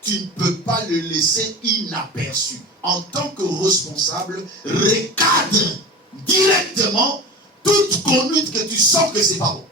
Tu ne peux pas le laisser inaperçu. En tant que responsable, recadre directement toute conduite que tu sens que c'est pas bon.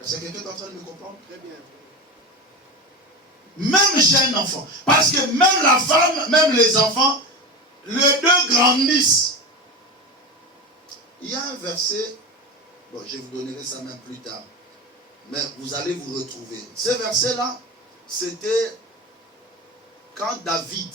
Est-ce que quelqu'un est en train de me comprendre? Très bien. Même chez un enfant. Parce que même la femme, même les enfants, les deux grandissent. Il y a un verset, bon, je vous donnerai ça même plus tard, mais vous allez vous retrouver. Ce verset-là, c'était quand David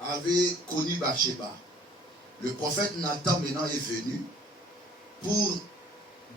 avait connu Bathsheba. Le prophète Nathan maintenant est venu pour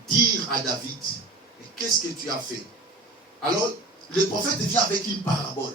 dire à David, qu'est-ce que tu as fait? Alors, le prophète vient avec une parabole.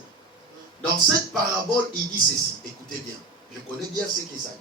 Dans cette parabole, il dit ceci. Écoutez bien. Je connais bien ce qu'il s'agit.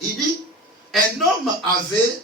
Il dit, un homme avait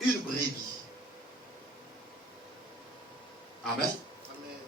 une brebis. Amen. Amen.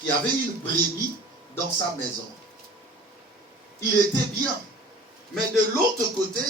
Qui avait une brebis dans sa maison. Il était bien. Mais de l'autre côté,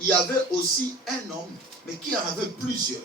il y avait aussi un homme, mais qui en avait plusieurs.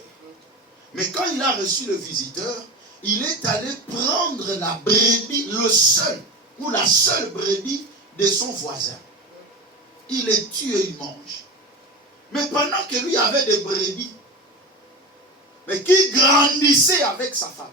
Mais quand il a reçu le visiteur, il est allé prendre la brebis, le seul ou la seule brebis de son voisin. Il les tue et il mange. Mais pendant que lui avait des brebis, mais qui grandissaient avec sa femme.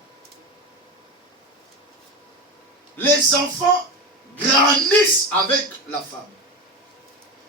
Les enfants grandissent avec la femme.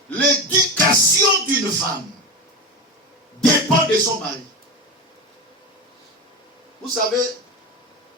L'éducation d'une femme dépend de son mari. Vous savez,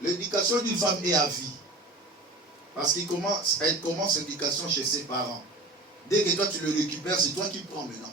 l'éducation d'une femme est à vie. Parce qu'elle commence l'éducation chez ses parents. Dès que toi tu le récupères, c'est toi qui prends maintenant.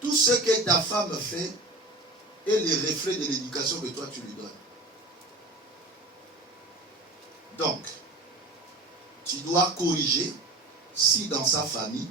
Tout ce que ta femme fait est le reflet de l'éducation que toi tu lui donnes. Donc, tu dois corriger si dans sa famille,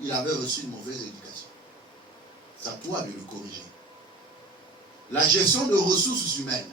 il avait reçu une mauvaise éducation. C'est à toi de le corriger. La gestion de ressources humaines,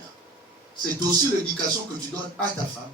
c'est aussi l'éducation que tu donnes à ta femme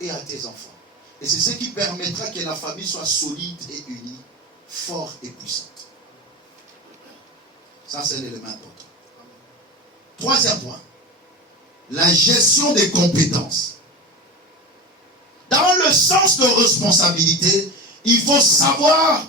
et à tes enfants. Et c'est ce qui permettra que la famille soit solide et unie, forte et puissante. Ça, c'est l'élément important. Troisième point, la gestion des compétences. Dans le sens de responsabilité, il faut savoir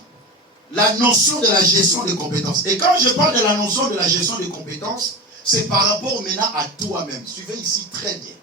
la notion de la gestion des compétences. Et quand je parle de la notion de la gestion des compétences, c'est par rapport maintenant à toi-même. Suivez ici très bien.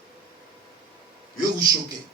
Je vais vous choquer.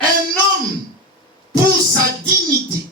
Un homme, pour sa dignité,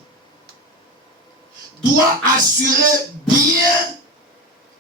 doit assurer bien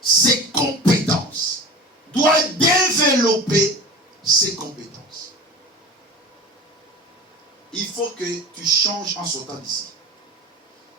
ses compétences, doit développer ses compétences. Il faut que tu changes en sortant d'ici.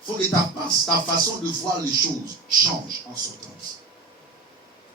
Il faut que ta façon de voir les choses change en sortant d'ici.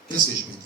Qu'est-ce que je veux dire?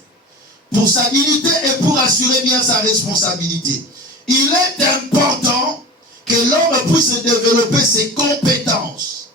Pour sa dignité et pour assurer bien sa responsabilité, il est important que l'homme puisse développer ses compétences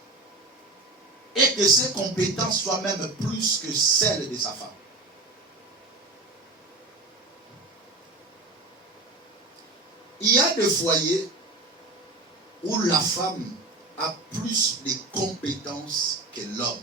et que ces compétences soient même plus que celles de sa femme. Il y a des foyers où la femme a plus de compétences que l'homme.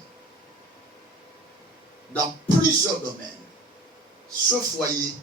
Dans plusieurs domaines, ce foyer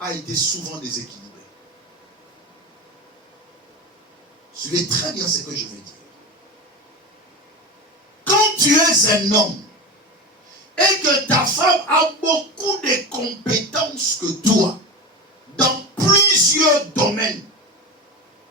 a été souvent déséquilibré. Suivez très bien ce que je veux dire. Quand tu es un homme et que ta femme a beaucoup de compétences que toi, dans plusieurs domaines,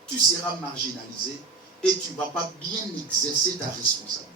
tu seras marginalisé et tu ne vas pas bien exercer ta responsabilité.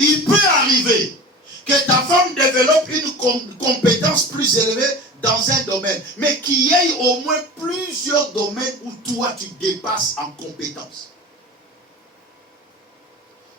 Il peut arriver que ta femme développe une compétence plus élevée dans un domaine, mais qu'il y ait au moins plusieurs domaines où toi tu dépasses en compétence.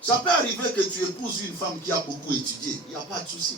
Ça peut arriver que tu épouses une femme qui a beaucoup étudié, il n'y a pas de souci,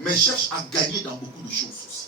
mais cherche à gagner dans beaucoup de choses aussi.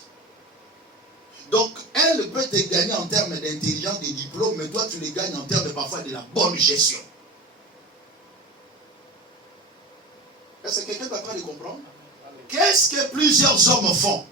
Donc, elle peut te gagner en termes d'intelligence, de diplômes, mais toi, tu les gagnes en termes parfois de la bonne gestion. Est-ce que quelqu'un est capable de comprendre? Qu'est-ce que plusieurs hommes font?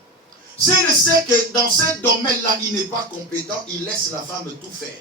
S'il sait que dans ce domaine-là, il n'est pas compétent, il laisse la femme tout faire.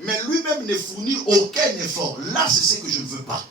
Mais lui-même ne fournit aucun effort. Là, c'est ce que je ne veux pas.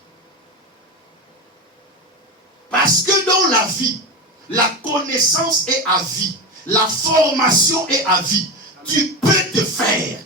Parce que dans la vie, la connaissance est à vie. La formation est à vie. Tu peux te faire.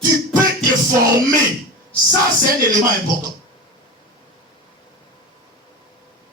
Tu peux te former. Ça, c'est un élément important.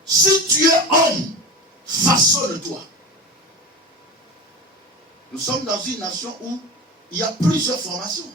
Si tu es homme, façonne-toi. Nous sommes dans une nation où il y a plusieurs formations.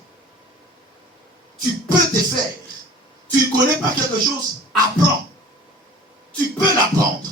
Tu peux te faire. Tu ne connais pas quelque chose, apprends. Tu peux l'apprendre.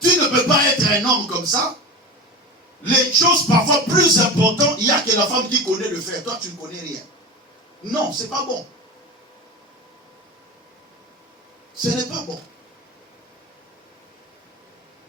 Tu ne peux pas être un homme comme ça. Les choses parfois plus importantes, il y a que la femme qui connaît le faire. Toi, tu ne connais rien. Non, ce n'est pas bon. Ce n'est pas bon.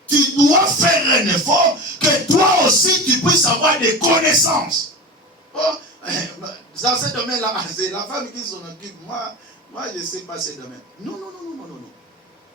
Tu dois faire un effort que toi aussi tu puisses avoir des connaissances. Oh, dans ce domaine-là, c'est la femme qui s'en occupe. Moi, je ne sais pas ces domaines. Non.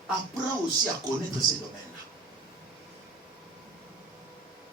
Apprends aussi à connaître ces domaines-là.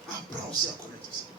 Apprends aussi à connaître ces domaines.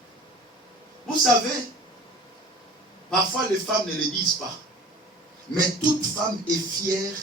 Vous savez, parfois les femmes ne le disent pas. Mais toute femme est fière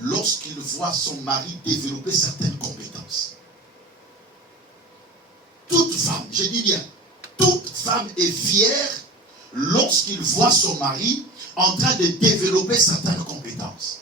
lorsqu'il voit son mari développer certaines compétences. Toute femme, je dis bien, toute femme est fière lorsqu'il voit son mari en train de développer certaines compétences.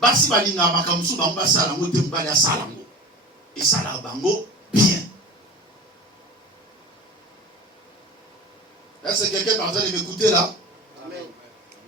Basi balinga makamsu bamba salango te mbali salango. Et ça la bango bien. Est-ce que quelqu'un est en train de m'écouter là? Amen.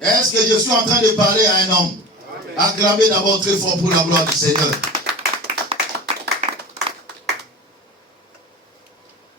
Est-ce que je suis en train de parler à un homme? Amen. Acclamez d'abord très fort pour la gloire du Seigneur.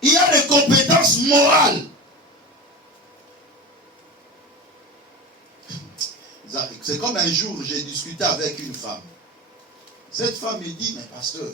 Il y a des compétences morales. C'est comme un jour, j'ai discuté avec une femme. Cette femme me dit, mais pasteur,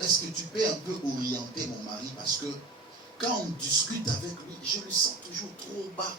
est-ce que tu peux un peu orienter mon mari? Parce que quand on discute avec lui, je le sens toujours trop bas.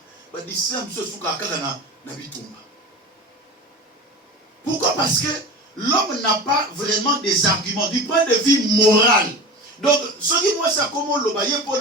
Pourquoi? Parce que l'homme n'a pas vraiment des arguments du point de vue moral. Donc, ce qui moi, ça comment le bailler pour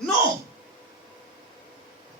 non.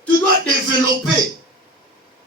Tu dois développer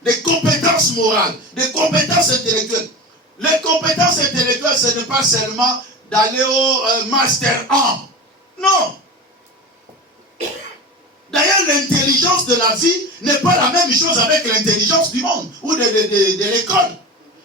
des compétences morales, des compétences intellectuelles. Les compétences intellectuelles, ce n'est pas seulement d'aller au Master 1. Non. D'ailleurs, l'intelligence de la vie n'est pas la même chose avec l'intelligence du monde ou de l'école.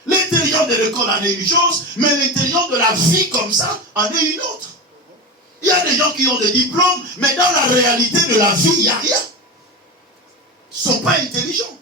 L'intelligence de l'école en est une chose, mais l'intelligence de la vie comme ça en est une autre. Il y a des gens qui ont des diplômes, mais dans la réalité de la vie, il n'y a rien. Ils ne sont pas intelligents.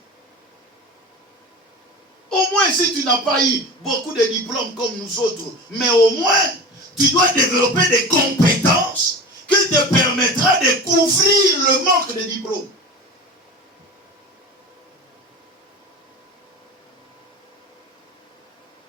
Au moins, si tu n'as pas eu beaucoup de diplômes comme nous autres, mais au moins, tu dois développer des compétences qui te permettra de couvrir le manque de diplômes.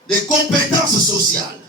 Des compétences sociales,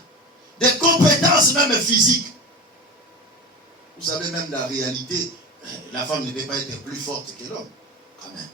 des compétences même physiques. Vous savez, même la réalité, la femme ne peut pas être plus forte que l'homme, quand même.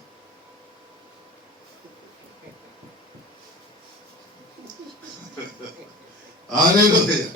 Alléluia.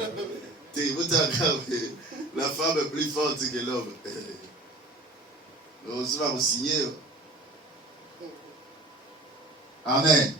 La femme est plus forte que l'homme. On va vous signer. Amen.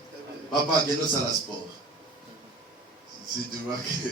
Papa, quel est la sport? Si tu vois que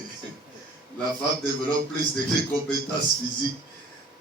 la femme développe plus de compétences physiques,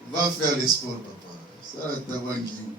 va faire les sports, papa. Ça va t'avoir un guillou.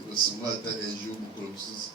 Il va souvent attendre un jour pour le souci.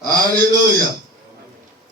Alléluia.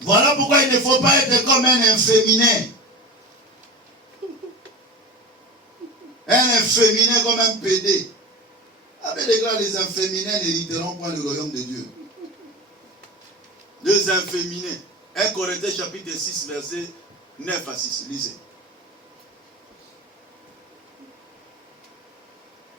Voilà pourquoi il ne faut pas être comme un inféminé. Un inféminé comme un pédé. Avec les gars, les inféminés n'hériteront pas le royaume de Dieu. Les inféminés. 1 Corinthiens chapitre 6, verset 9 à 6. Lisez.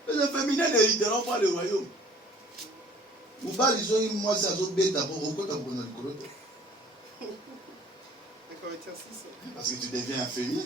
Les inféminés n'hériteront pas le royaume. Vous parlez de moi, ça a été d'abord. Parce que tu deviens inféminé.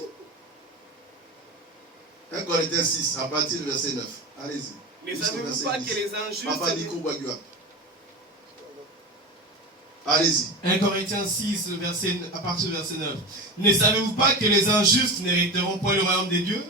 1 Corinthiens 6, à partir du verset 9. Allez-y. Mais savez-vous pas que les injustes... Allez-y. 1 Corinthiens 6, à partir du verset 9. Ne savez-vous pas que les injustes n'hériteront point le royaume des dieux?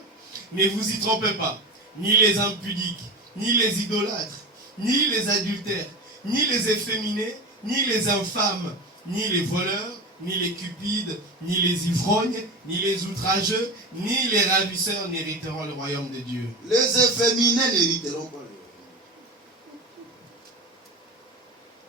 Ne vous y trompez pas. Ni les impudiques, ni les idolâtres, ni les adultères, ni les efféminés, ni les infâmes, ni les voleurs, ni les cupides, ni les ivrognes, ni les outrageux, ni les ravisseurs n'hériteront le royaume de Dieu. Les efféminés n'hériteront pas le royaume.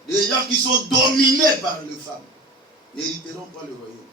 Les gens qui sont dominés par les femmes n'hériteront pas le royaume.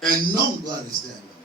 Un homme doit rester un homme.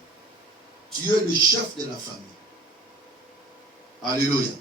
Tu es le chef de la famille. Alléluia.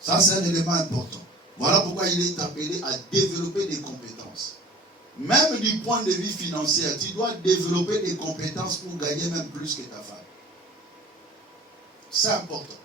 Ça, c'est un élément important. Voilà pourquoi il est appelé à développer des compétences. Même du point de vue financier, tu dois développer des compétences pour gagner même plus que ta femme. C'est important.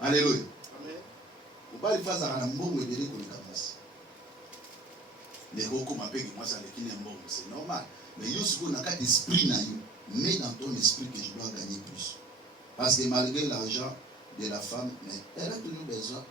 Alléluia. Vous ne pouvez pas faire un bon ou aider comme la masse. Mais beaucoup m'appellent moi ça n'est qu'un bon, c'est normal. Mais il y a ce qu'on a qu'à esprit mets dans ton esprit que je dois gagner plus. Parce que malgré l'argent de la femme, mais elle a toujours besoin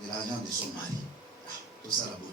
de l'argent de son mari. Tout ça la bonne.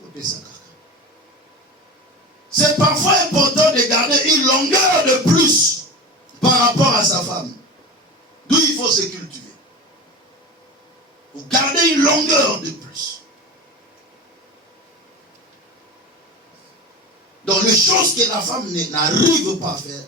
Il faut payer ça. C'est parfois important de garder une longueur de plus par rapport à sa femme. D'où il faut se cultiver. Vous gardez une longueur de plus. Donc les choses que la femme n'arrive pas à faire,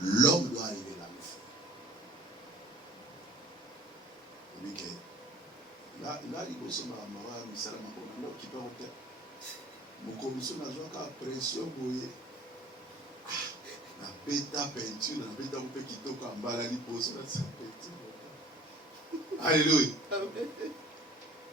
l'homme doit arriver à le faire. Là, il faut se mettre à mara, il s'est mis à occuper au terre. Mon commission n'a pas de pression pour y. La bêta peinture, la bêta vous fait quitter au cambalani pour ça, ça peinture. Alléluia.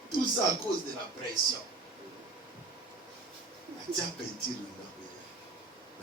Tout ça à cause de la pression. La tia peinture là.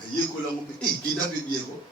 La yekola mo pe gina be bieko.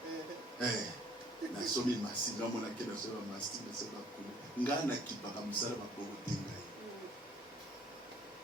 Na somi masi na mona ke na somi masi na somi ko. Ngana kipa ka musala ba ko tenga.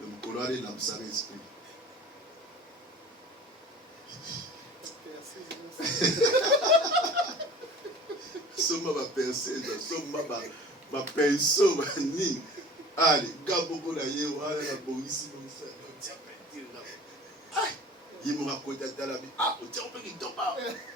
Le mkolare na musala esprit. Soma ba percé, soma ba penso ba ni. Allez, gaboko la ye wala la polisi mo sa. Tia peinture là. Il me raconte à la vie. Ah, on tient un peu qui tombe.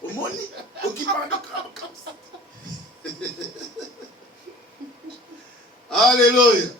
Au monde, au qui parle de crabe comme ça. Alléluia.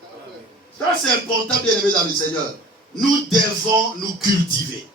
Ça, c'est important, bien aimé dans le Seigneur. Nous devons nous cultiver.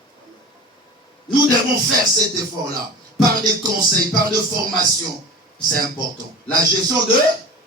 Nous devons faire cet effort-là. Par des conseils, par des formations. C'est important. La gestion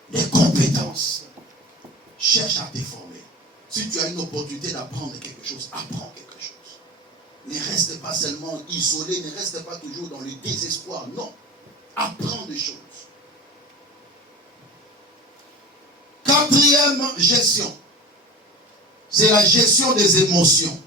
des compétences. Cherche à te former. Si tu as une opportunité d'apprendre quelque chose, apprends quelque chose. Ne reste pas seulement isolé, ne reste pas toujours dans le désespoir. Non. Apprends des choses. Quatrième gestion. C'est la gestion des émotions.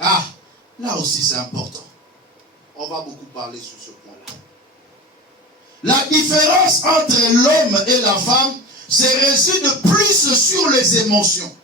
Ah, là aussi c'est important. On va beaucoup parler sur ce point-là. La différence entre l'homme et la femme se résume de plus sur les émotions.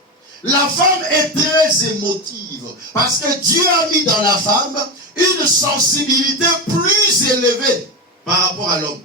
La femme est très émotive parce que Dieu a mis dans la femme une sensibilité plus élevée par rapport à l'homme.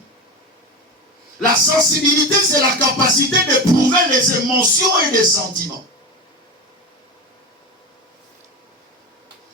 La sensibilité, c'est la capacité d'éprouver les émotions et les sentiments.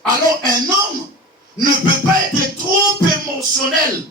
Alors un homme ne peut pas être trop émotionnel.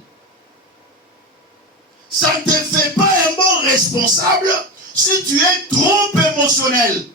Ça ne te fait pas un bon responsable si tu es trop émotionnel.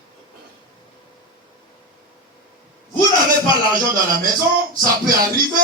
Vous n'avez pas l'argent dans la maison, ça peut arriver,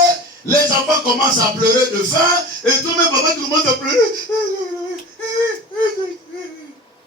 les enfants commencent à pleurer de faim, et toi-même, papa, tu commences à pleurer.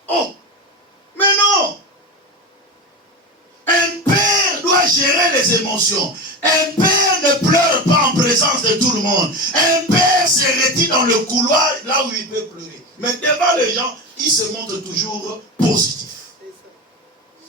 Oh, mais non! Un père doit gérer les émotions. Un père ne pleure pas en présence de tout le monde. Un père se retire dans le couloir, là où il peut pleurer. Mais devant les gens, il se montre toujours positif.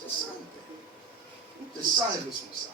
C'est ça un père. C'est ça un responsable.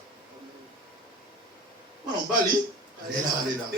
On va lire. Allez là.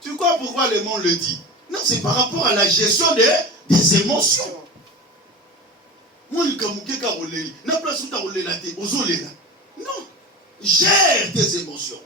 Tu crois pourquoi le monde le dit? Non, c'est par rapport à la gestion des émotions. Non, gère tes émotions.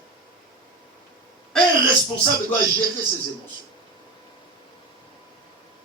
Un responsable doit gérer ses émotions.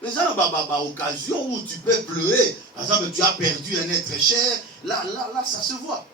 Mais ça, occasion où tu peux pleurer, par exemple, tu as perdu un être cher, là, ça se voit.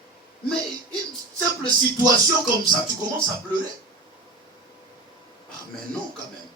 Mais une simple situation comme ça, tu commences à pleurer. Ah, mais non, quand même.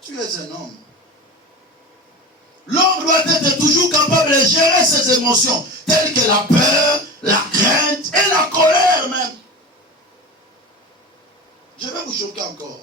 Tu es un homme. L'homme doit être toujours capable de gérer ses émotions, telles que la peur, la crainte et la colère même. Je vais vous choquer encore.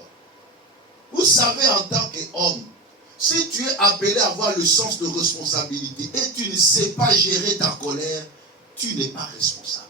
Vous savez, en tant qu'homme, si tu es appelé à avoir le sens de responsabilité et tu ne sais pas gérer ta colère, tu n'es pas responsable.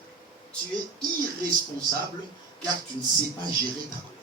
Tu es irresponsable car tu ne sais pas gérer ta colère.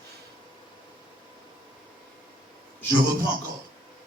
Je reprends encore.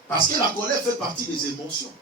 Parce que la colère fait partie des émotions.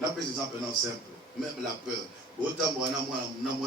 Là, par exemple, un exemple simple. Même la peur. Autant moi,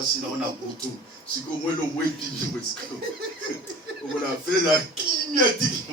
sinon on a pour tout. C'est que moi, le moins qui on a fait la kinétique.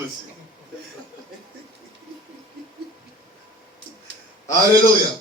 Alléluia.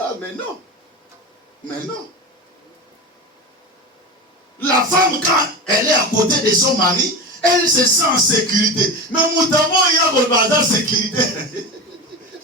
Ah, mais non. Mais non. La femme, quand elle est à côté de son mari, elle se sent en sécurité. Mais notamment, il y a le bazar sécurité.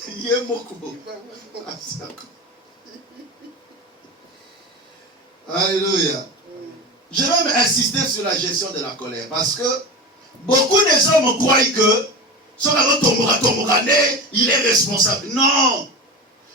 Il y a beaucoup. Alléluia. Je vais insister sur la gestion de la colère parce que beaucoup de hommes croient que il est responsable. Non.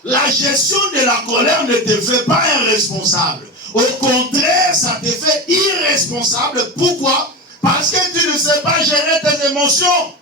La gestion de la colère ne te fait pas irresponsable. Au contraire, ça te fait irresponsable. Pourquoi? Parce que tu ne sais pas gérer tes émotions.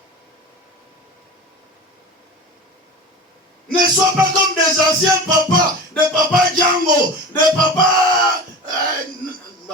Ne sois pas comme des anciens papas, des papas Django, des papas...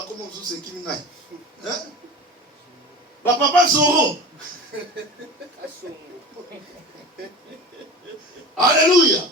comment on dit c'est qui papa Zoro. Alléluia.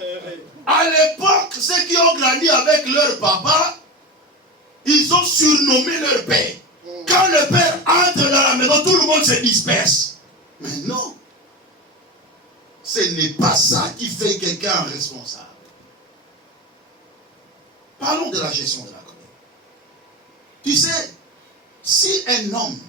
À l'époque, ceux qui ont grandi avec leur papa, ils ont surnommé leur père. Quand le père entre dans la maison, tout le monde se disperse. Mais non. Ce n'est pas ça qui fait quelqu'un responsable. Parlons de la gestion de la colère. Tu sais, si un homme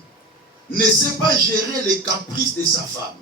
ne sait pas gérer les caprices de sa femme,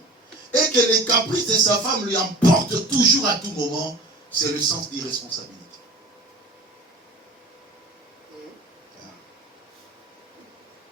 et que les caprices de sa femme lui emportent toujours à tout moment, c'est le sens d'irresponsabilité.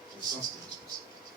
C'est le sens d'irresponsabilité.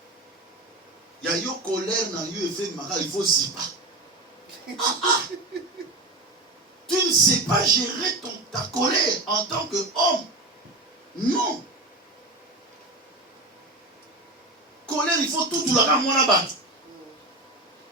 Il y a eu colère dans l'UFM, il faut s'y battre. Tu ne sais pas gérer ta colère en tant qu'homme. Non. Colère, il faut tout le ramener battre.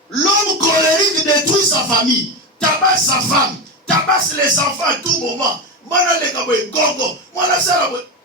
L'homme colérique détruit sa famille, tabasse sa femme, tabasse les enfants à tout moment.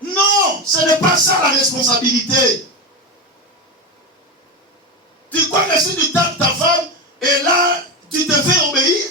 Non, ce n'est pas ça la responsabilité. Tu crois que si tu tapes ta femme et là, tu te fais obéir?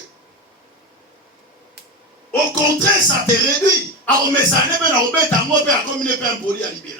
Au contraire, ça te réduit. Mais ça n'est pas obéir, tu as un peu à communiquer un poli à libérer.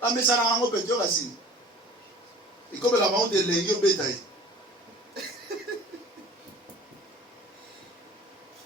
Ah, mais ça n'a pas obéir, tu as aussi. Et comme la maman de l'Église, bétail.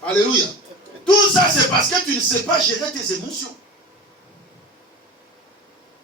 Alléluia. Tout ça, c'est parce que tu ne sais pas gérer tes émotions.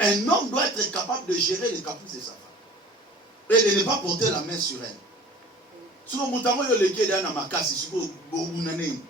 Un homme doit être capable de gérer les caprices de sa femme. Et de ne pas porter la main sur elle. Si vous avez un makasi, si vous avez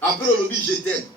après le lobby, je t'aime.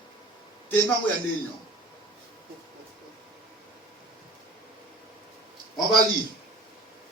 On va lire.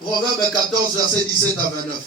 Proverbe 14, verset 17 à 29.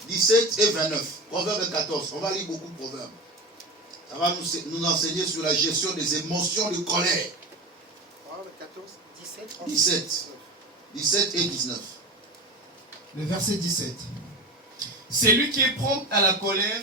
« 17 et 29. Proverbe 14. On va lire beaucoup de proverbes. Ça va nous enseigner sur la gestion des émotions de colère. Proverbe 14, 17 et 19. Le verset 17. Celui qui est prompt à la colère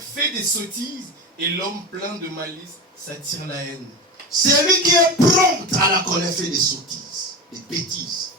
fait des sottises, et l'homme plein de malice s'attire la haine. Celui qui est prompt à la colère fait des sottises, des bêtises.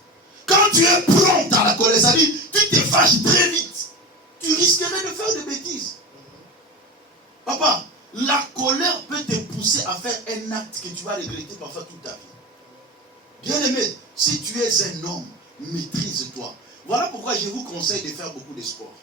Quand tu es prompt à la colère, ça dit tu te fâches très vite. Tu risquerais de faire des bêtises. Papa, la colère peut te pousser à faire un acte que tu vas regretter parfois toute ta vie. Bien aimé, si tu es un homme, maîtrise-toi. Voilà pourquoi je vous conseille de faire beaucoup de sport.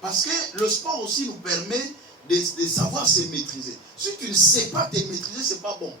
Parce que le sport aussi nous permet de savoir se maîtriser. Si tu ne sais pas te maîtriser, ce n'est pas bon.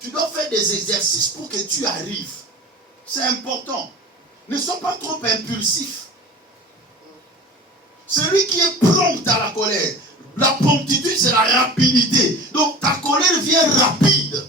Tu dois faire des exercices pour que tu arrives. C'est important. Ne sois pas trop impulsif. Celui qui est prompt à la colère, la promptitude c'est la rapidité. Donc ta colère vient rapide.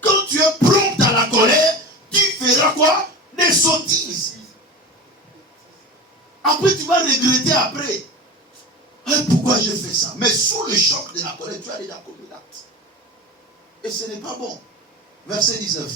Quand tu es prompt à la colère, tu feras quoi? Des sottises. Après tu vas regretter après. Pourquoi j'ai fait ça? Mais sous le choc de la colère, tu as déjà commis l'acte. Et ce n'est pas bon. Verset 19.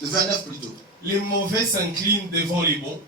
Le 29 plutôt. Les mauvais s'inclinent devant les bons,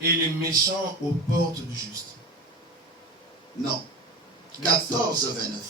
et les méchants aux portes du juste. Non. 14, 29.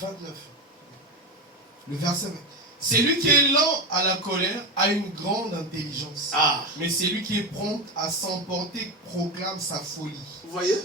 29. Le verset 20. Celui qui est lent à la colère a une grande intelligence. Ah, Mais celui qui est prompt à s'emporter proclame sa folie. vous voyez?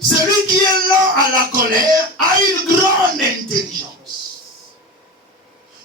Celui qui est lent à la colère a une grande intelligence.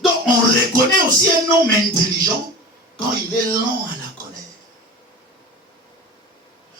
Donc on reconnaît aussi un homme intelligent quand il est lent à la colère.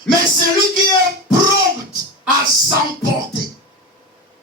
Mais celui qui est prompt à s'emporter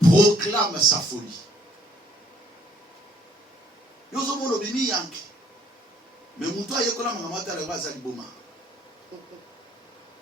proclame sa folie.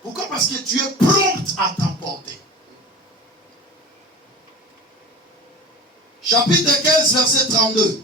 Pourquoi? Parce que tu es prompt à t'emporter. Chapitre 15, verset 32.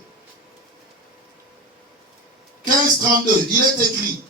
15, 32, il est écrit: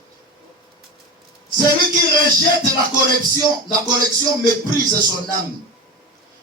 celui qui rejette la correction méprise son âme.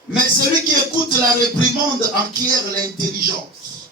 Mais celui qui écoute la réprimande acquiert l'intelligence.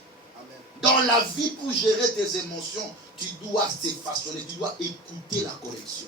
Dans la vie, pour gérer tes émotions, tu dois te façonner, tu dois écouter la correction.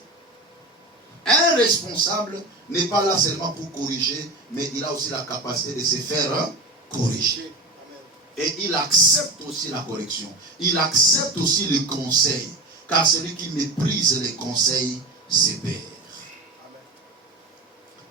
Un responsable n'est pas là seulement pour corriger, mais il a aussi la capacité de se faire corriger. Et il accepte aussi la correction. Il accepte aussi le conseil. Car celui qui méprise les conseils se perd.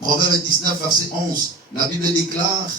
Proverbe 19, verset 11. La Bible déclare: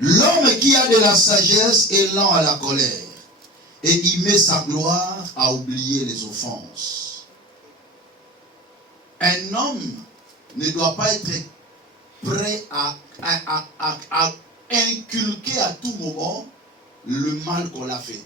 l'homme qui a de la sagesse est lent à la colère, et il met sa gloire à oublier les offenses. Un homme ne doit pas être prêt à inculquer à tout moment le mal qu'on a fait.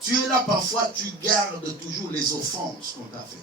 Tu es là, parfois tu gardes toujours les offenses qu'on t'a fait.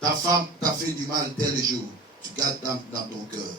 Ta femme t'a fait du mal tel jour, tu gardes dans ton cœur.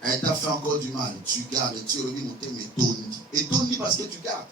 Elle t'a fait encore du mal, tu gardes, tu reviens monter, mais tondi. Et tondi parce que tu gardes.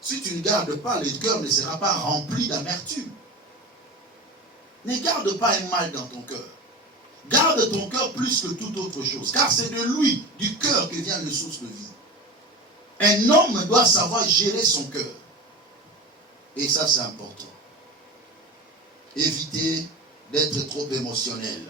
Si tu ne gardes pas, le cœur ne sera pas rempli d'amertume. Ne garde pas un mal dans ton cœur. Garde ton cœur plus que toute autre chose, car c'est de lui, du cœur, que vient la source de vie. Un homme doit savoir gérer son cœur. Et ça, c'est important. Éviter d'être trop émotionnel.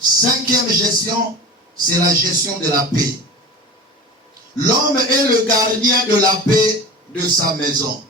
Cinquième gestion, c'est la gestion de la paix. L'homme est le gardien de la paix de sa maison.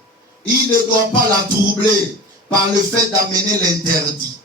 Il ne doit pas la troubler par le fait d'amener l'interdit.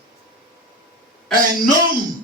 Un homme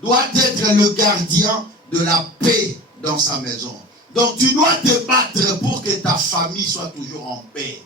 doit être le gardien de la paix dans sa maison. Donc tu dois te battre pour que ta famille soit toujours en paix.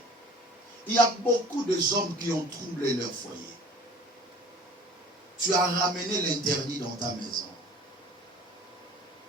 Il y a beaucoup d'hommes qui ont troublé leur foyer. Tu as ramené l'interdit dans ta maison.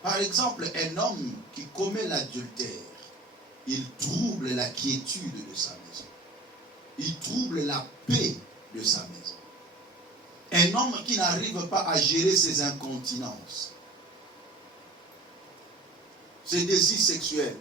Par exemple, un homme qui commet l'adultère, il trouble la quiétude de sa maison. Il trouble la paix de sa maison. Un homme qui n'arrive pas à gérer ses incontinences, ses désirs sexuels,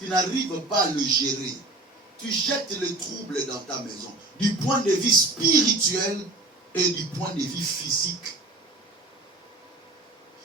tu n'arrives pas à le gérer. Tu jettes le trouble dans ta maison, du point de vue spirituel et du point de vue physique.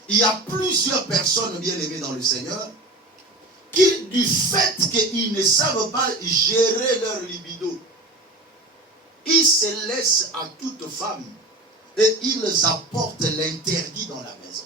Il y a plusieurs personnes bien aimées dans le Seigneur qui, du fait qu'ils ne savent pas gérer leur libido, ils se laissent à toute femme et ils apportent l'interdit dans la maison.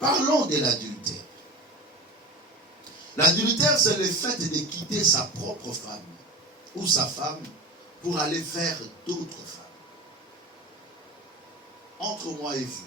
Parlons de l'adultère. L'adultère, c'est le fait de quitter sa propre femme ou sa femme pour aller vers d'autres femmes. Entre moi et vous,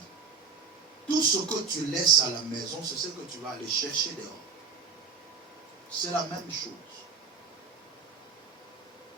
tout ce que tu laisses à la maison, c'est ce que tu vas aller chercher dehors. C'est la même chose.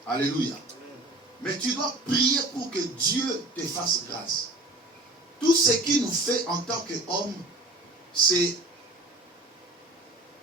Alléluia. Mais tu dois prier pour que Dieu te fasse grâce. Tout ce qui nous fait en tant qu'homme, c'est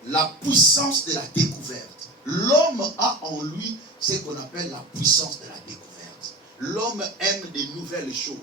la puissance de la découverte. L'homme a en lui ce qu'on appelle la puissance de la découverte. L'homme aime de nouvelles choses.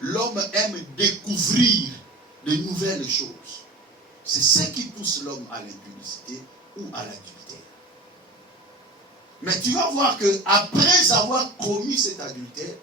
L'homme aime découvrir de nouvelles choses. C'est ce qui pousse l'homme à l'impudicité ou à l'adultère. Mais tu vas voir que après avoir commis cet adultère,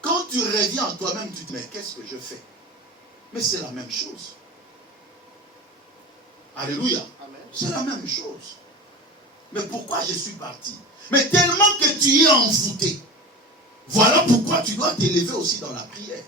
quand tu reviens en toi-même, tu te dis, mais qu'est-ce que je fais? Mais c'est la même chose. Alléluia. C'est la même chose. Mais pourquoi je suis parti? Mais tellement que tu y es envoûté. Voilà pourquoi tu dois t'élever aussi dans la prière.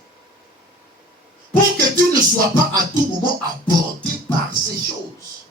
pour que tu ne sois pas à tout moment abordé par ces choses.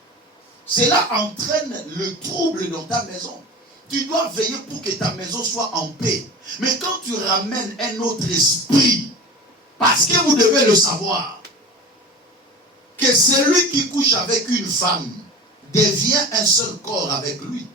Cela entraîne le trouble dans ta maison. Tu dois veiller pour que ta maison soit en paix. Mais quand tu ramènes un autre esprit, parce que vous devez le savoir, que celui qui couche avec une femme devient un seul corps avec lui.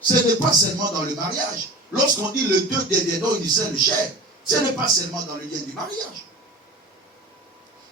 Ce n'est pas seulement dans le mariage. Lorsqu'on dit le deux deviendront une seule chair, ce n'est pas seulement dans le lien du mariage.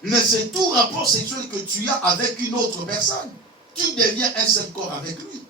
Mais c'est tout rapport sexuel que tu as avec une autre personne. Tu deviens un seul corps avec lui.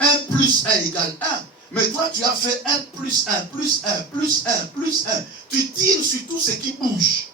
1 plus 1 égale 1. Mais toi, tu as fait 1 plus 1 plus 1 plus 1 plus 1. Tu tires sur tout ce qui bouge.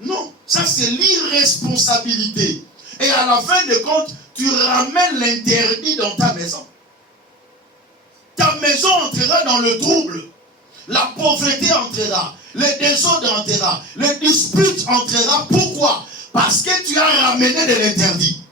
Non, ça c'est l'irresponsabilité. Et à la fin de compte, tu ramènes l'interdit dans ta maison. Ta maison entrera dans le trouble. La pauvreté entrera. Le désordre entrera. Les disputes entrera. Pourquoi? Parce que tu as ramené de l'interdit.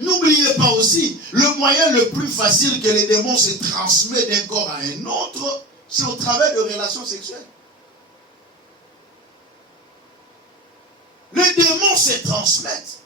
N'oubliez pas aussi, le moyen le plus facile que les démons se transmettent d'un corps à un autre, c'est au travers de relations sexuelles. Les démons se transmettent.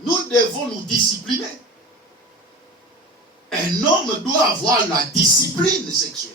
Nous devons nous discipliner. Un homme doit avoir la discipline sexuelle.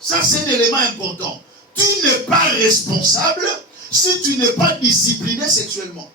Ça, c'est un élément important. Tu n'es pas responsable si tu n'es pas discipliné sexuellement.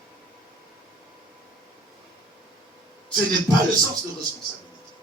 Ce n'est pas le sens de responsabilité.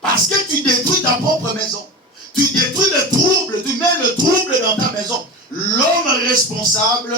Parce que tu détruis ta propre maison. Tu détruis le trouble, tu mets le trouble dans ta maison. L'homme responsable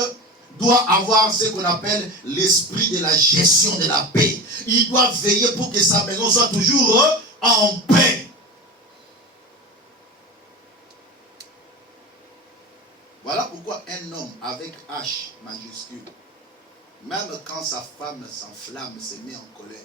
doit avoir ce qu'on appelle l'esprit de la gestion de la paix. Il doit veiller pour que sa maison soit toujours en paix. Voilà pourquoi un homme avec H majuscule, même quand sa femme s'enflamme, se met en colère,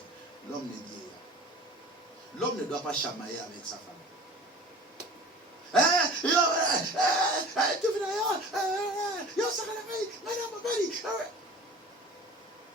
l'homme ne dit rien. L'homme ne doit pas chamailler avec sa femme.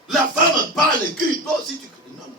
La femme parle, crie, toi aussi tu cries. Non, non.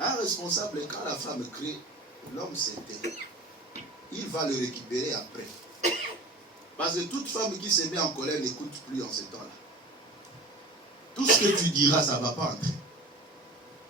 Un responsable, quand la femme crie, l'homme se tait. Il va le récupérer après. Parce que toute femme qui se met en colère n'écoute plus en ce temps-là. Tout ce que tu diras, ça ne va pas entrer.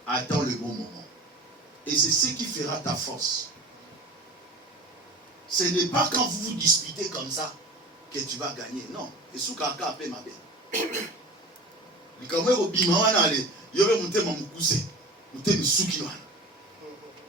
Attends le bon moment. Et c'est ce qui fera ta force. Ce n'est pas quand vous vous disputez comme ça que tu vas gagner. Non. Et sous kaka appelle ma belle.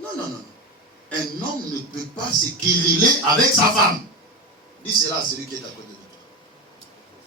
Non, non, non. Un homme ne peut pas se quereller avec sa femme. Dis cela à celui qui est à côté de toi.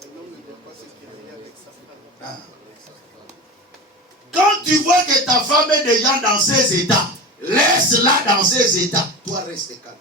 Un homme ne peut pas se quereller avec sa femme. Quand tu vois que ta femme est déjà dans ses états, laisse-la dans ses états. Toi, reste calme.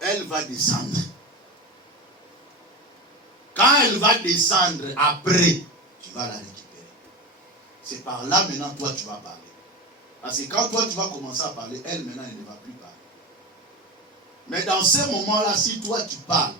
Elle va descendre. Quand elle va descendre, après, tu vas la récupérer. C'est par là maintenant, toi, tu vas parler. Parce que quand toi, tu vas commencer à parler, elle, maintenant, elle ne va plus parler. Mais dans ce moment-là, si toi, tu parles,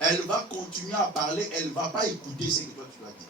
elle va continuer à parler, elle ne va pas écouter ce que toi, tu vas dire.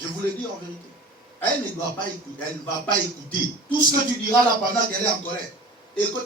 Je vous le dis en vérité. Elle ne doit pas écouter, elle ne va pas écouter. Tout ce que tu diras là pendant qu'elle est en colère. Écoute,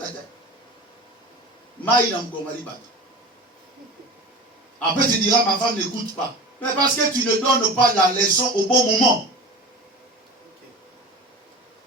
après, tu diras, ma femme n'écoute pas. Mais parce que tu ne donnes pas la leçon au bon moment.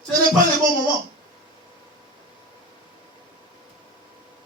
Ce n'est pas le bon moment.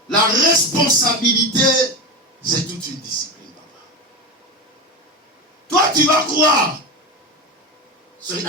La responsabilité, c'est toute une discipline, papa. Toi, tu vas croire. Ce n'est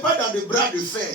pas dans des bras de fer.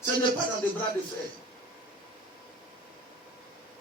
Ce n'est pas dans des bras de fer.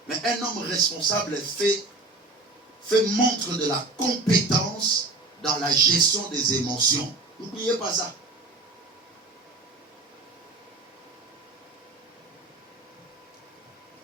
Mais un homme responsable fait montre de la compétence dans la gestion des émotions. N'oubliez pas ça.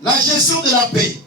La gestion de la paix.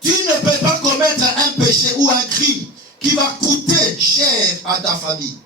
Tu ne peux pas commettre un péché ou un crime qui va coûter cher à ta famille.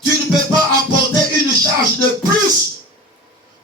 Tu ne peux pas apporter une charge de plus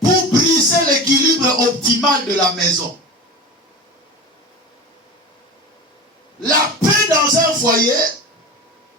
pour briser l'équilibre optimal de la maison. La paix dans un foyer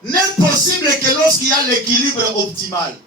n'est possible que lorsqu'il y a l'équilibre optimal.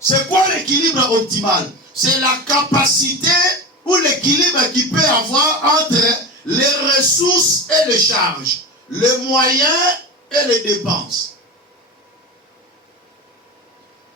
C'est quoi l'équilibre optimal? C'est la capacité ou l'équilibre qu'il peut avoir entre les ressources et les charges, les moyens et les dépenses.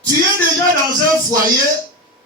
Tu es déjà dans un foyer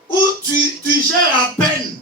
où tu gères à peine.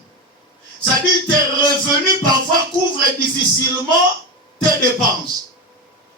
C'est-à-dire que tes revenus parfois couvrent difficilement tes dépenses.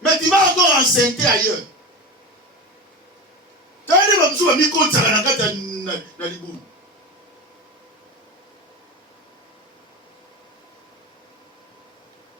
Mais tu vas encore enceinter ailleurs.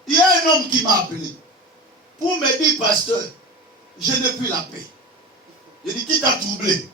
Il y a un homme qui m'a appelé pour me dire, pasteur, je n'ai plus la paix. Je dis, qui t'a troublé?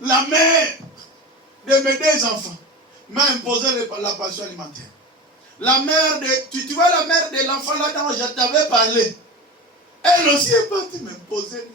La mère de mes deux enfants m'a imposé la pension alimentaire. La mère de... Tu vois la mère de l'enfant là dont je t'avais parlé. Elle aussi est partie m'imposer.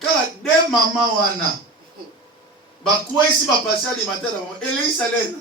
Quand deux mamans wana, quoi ici ma pension alimentaire, elle est salaire.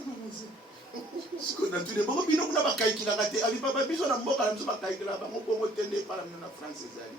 Ce qu'on a tout de bon, bino kuna bakaiki la gâté. Ali papa biso na mboka na mso bakaiki la ba moko mo tende par la France zali.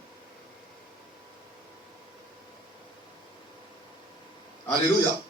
Alléluia.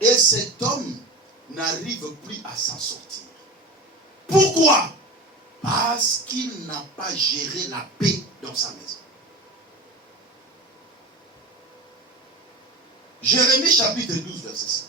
Et cet homme n'arrive plus à s'en sortir. Pourquoi? Parce qu'il n'a pas géré la paix dans sa maison. Jérémie chapitre 12, verset 5.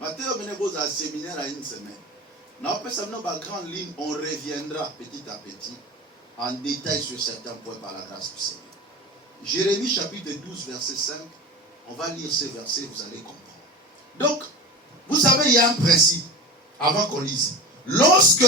Maintenant, on va à un séminaire à une semaine. Dans la grande ligne, on reviendra petit à petit en détail sur certains points par la grâce du Seigneur. Jérémie chapitre 12, verset 5. On va lire ces versets, vous allez comprendre. Donc, vous savez, il y a un principe, avant qu'on lise. Lorsque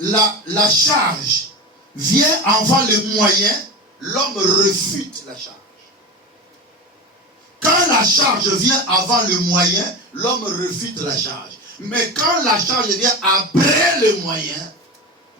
la charge vient avant le moyen, l'homme refute la charge. Quand la charge vient avant le moyen, l'homme refute la charge. Mais quand la charge vient après le moyen,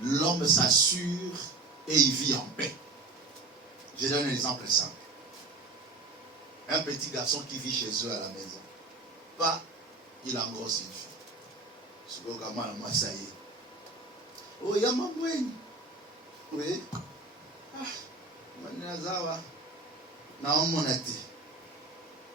l'homme s'assure et il vit en paix. Je donne un exemple simple. Un petit garçon qui vit chez eux à la maison. Pas, il engrosse une fille. C'est comment moi ça y est. Oh, il y a ma moine. Oui. Ah, Manazawa. Naomo nati.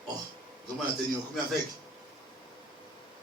Oh, comment on tenu combien avec?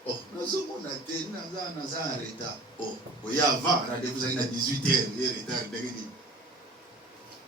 Oh, nazomo nati, naza en retard. Oh, il y a avant, on a vous avez 18h, il y a retard derrière.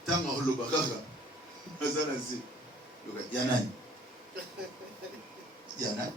Tant on le bagage. Naza nazi. Yanani. Yanani.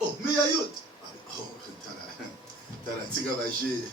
Oh, mais il y a d'autres. Oh, t'as la tigre vachée.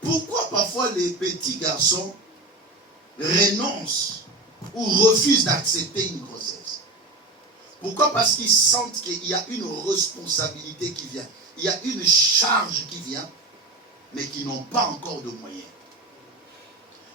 Pourquoi parfois les petits garçons renoncent ou refusent d'accepter une grossesse? Pourquoi? Parce qu'ils sentent qu'il y a une responsabilité qui vient. Il y a une charge qui vient, mais qui n'ont pas encore de moyens.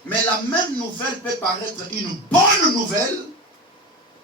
Mais la même nouvelle peut paraître une bonne nouvelle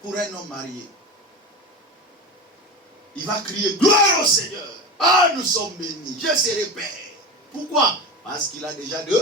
pour un homme marié. Il va crier gloire au Seigneur. Ah, nous sommes bénis. Je serai père. Pourquoi? Parce qu'il a déjà de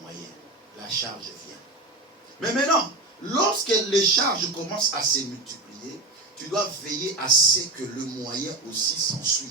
moyens. La charge vient. Mais maintenant, lorsque les charges commencent à se multiplier, tu dois veiller à ce que le moyen aussi s'en suive.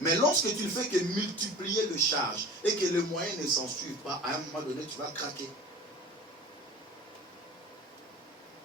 Mais lorsque tu ne fais que multiplier les charges et que le moyen ne s'en suive pas, à un moment donné, tu vas craquer.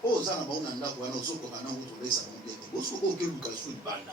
Oh, ça n'a pas un anda pour un autre pour un autre ça va bien. Parce que aucun Lucas sur une bande.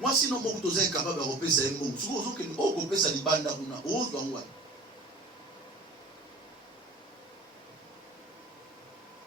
Moi, sinon, moi, vous êtes capable de repérer ça. Vous êtes capable de ça une bande pour un autre.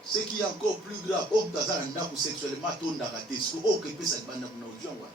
Ce qui est encore plus grave, oh, vous êtes un anda pour sexuellement tourner à rater. Parce que oh, que peut ça une bande pour un autre.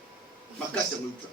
Ma casse est l'autre.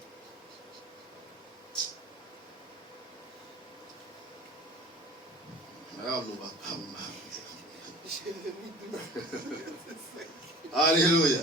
Alléluia.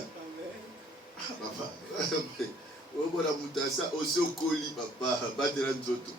Papa. Oh, bon, la moutassa, aussi au colis, papa. Batera nzoto.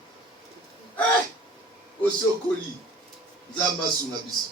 Aussi au colis. Zamba sunabis.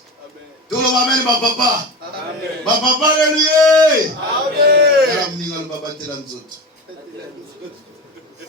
Tout le monde amène ma papa. Amen. Ma papa, alléluia. Amen.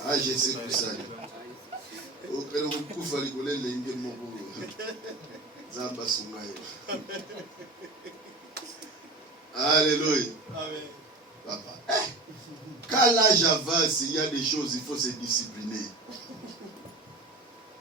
Ah, je sais plus ça. Alléluia. Amen. Papa. Quand l'âge avance, il y a des choses, il faut se discipliner.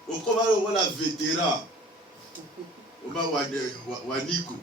Au comment on la vétéran, on va Waniko.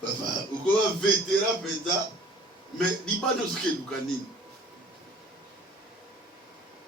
Papa, on va vétéran peut-être, mais il n'y a pas de ce que nous gagnons.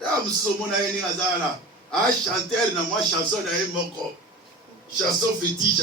Là, nous sommes un chanteur dans ma chanson de Moko. Chanson fétiche,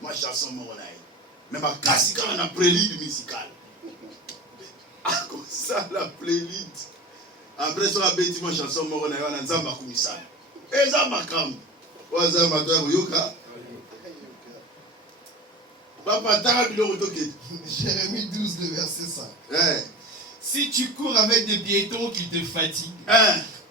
ma chanson monaï. Mais ma casse quand on a prélude musical. Ah, comme ça, la playlist. Après, ça, on a dit ma chanson monaï, on a Zamba Kumissan. Et Zamba Kam. On a Zamba Yoka. Papa, t'as vu le toqué. Jérémie 12, le verset 5. Si tu cours avec des piétons qui te fatiguent,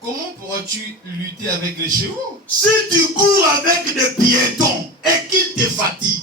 comment pourras-tu lutter avec les chevaux? Si tu cours avec des piétons et qu'ils te fatiguent,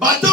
mais que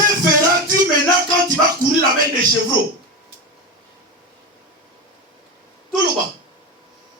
feras-tu maintenant quand tu vas courir avec des chevaux?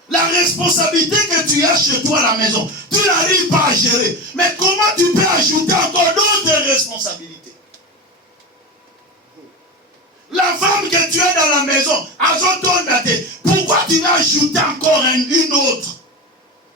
La responsabilité que tu as chez toi à la maison, tu n'arrives pas à gérer. Mais comment tu peux ajouter encore d'autres responsabilités? La femme que tu as dans la maison, pourquoi tu vas ajouter encore une autre?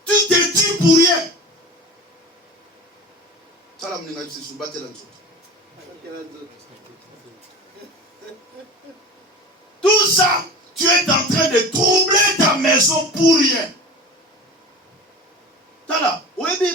Tu te tues pour rien. Tout ça, tu es en train de troubler ta maison pour rien.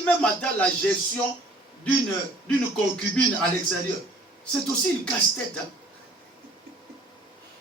Même dans la gestion d'une concubine à l'extérieur, c'est aussi une casse-tête. Hein?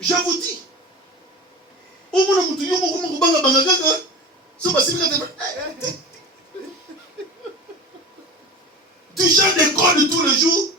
Je vous dis. Tu changes d'école tous les jours.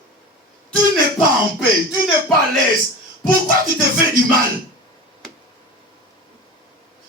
Tu n'es pas en paix. Tu n'es pas à l'aise. Pourquoi tu te fais du mal?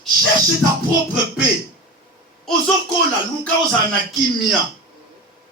Cherche ta propre paix. Ozokola, Luka, Ozana, Kimia.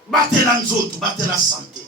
Batte la nzoto, batte la santé.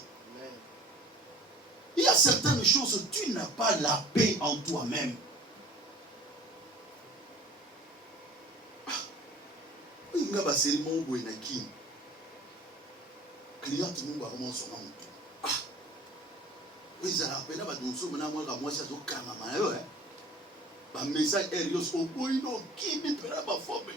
Il y a certaines choses, tu n'as pas la paix en toi-même.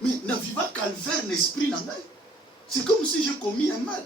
Mais n'a vivant calvaire l'esprit n'a. C'est comme si j'ai commis un mal.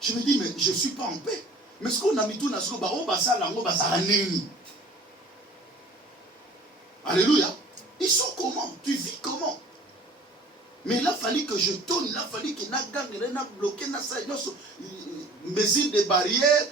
Je me dis, mais je ne suis pas en paix. Mais ce qu'on a mis tout dans ce qu'on a mis, alléluia. Ils sont comment? Tu vis comment? Mais il a fallu que je tourne, il a fallu que na gang, na bloqué, na ça, mesure de barrières,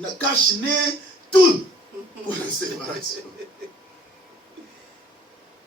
na cache-nez, tout pour la séparation.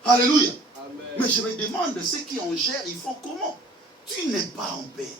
Alléluia. Amen. Mais je me demande, ceux qui en gèrent, ils font comment? Tu n'es pas en paix.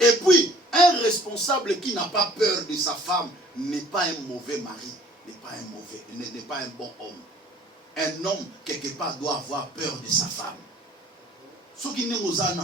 Et puis, un responsable qui n'a pas peur de sa femme n'est pas un mauvais mari, n'est pas un bon homme. Un homme, quelque part, doit avoir peur de sa femme. Ce qui n'est pas un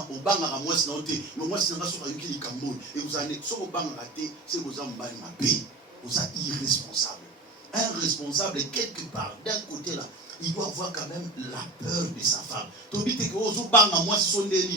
irresponsable. Un responsable, quelque part, d'un côté là, il doit avoir quand même la peur de sa femme.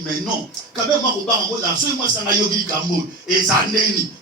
Mais non, quand même,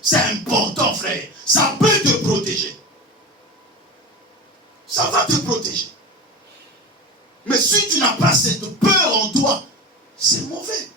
c'est important, frère. Ça peut te protéger. Ça va te protéger. Mais si tu n'as pas cette peur en toi, c'est mauvais.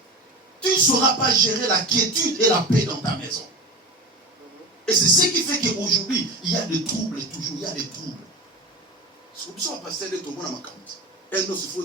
Tu ne sauras pas gérer la quiétude et la paix dans ta maison. Et c'est ce qui fait qu'aujourd'hui, il y a des troubles, toujours, il y a des troubles. C'est comme ça qu'on va passer de tout le monde à ma camp. Et nous, il faut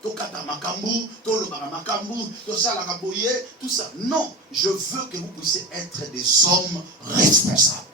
tout kata makambu, tout le makambu, tout ça, la kaboye, tout ça. Non, je veux que vous puissiez être des hommes responsables.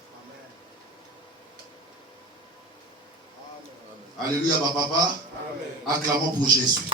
Amen. Alléluia, ma papa. Amen. Acclamons pour Jésus.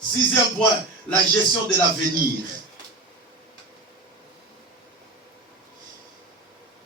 Sixième point, la gestion de l'avenir.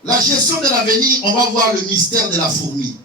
La gestion de l'avenir, on va voir le mystère de la fourmi.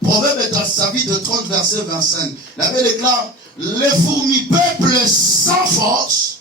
Proverbe chapitre 30, verset 25. La Bible déclare, les fourmis peuplent sans force,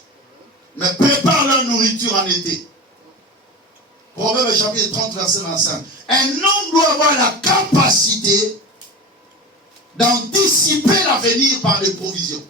mais préparent leur nourriture en été. Proverbe chapitre 30, verset 25. Un homme doit avoir la capacité d'anticiper l'avenir par des provisions.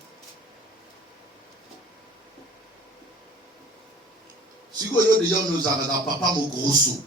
Si vous avez déjà nous papa mon grosso.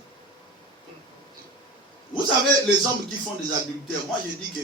Vous savez, les hommes qui font des adultères, moi je dis que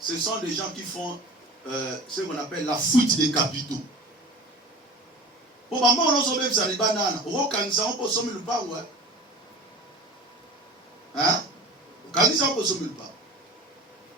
ce sont des gens qui font ce qu'on appelle la fuite des capitaux. Pour maman, on a sauvé ça les bananes. Au Canada, on peut sauver le pas, ouais. Hein? Au Canada, on peut sauver le pas.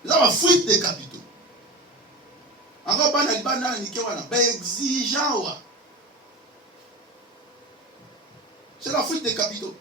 Ils ont la fuite des capitaux. Encore pas les bananes, ben exigeant, ouais. C'est la fuite des capitaux.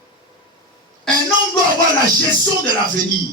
Un homme doit avoir la gestion de l'avenir.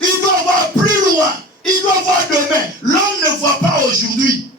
Il doit voir plus loin. Il doit voir demain. L'homme ne voit pas aujourd'hui.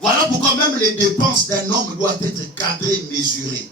Voilà pourquoi même les dépenses d'un homme doivent être cadrées, mesurées.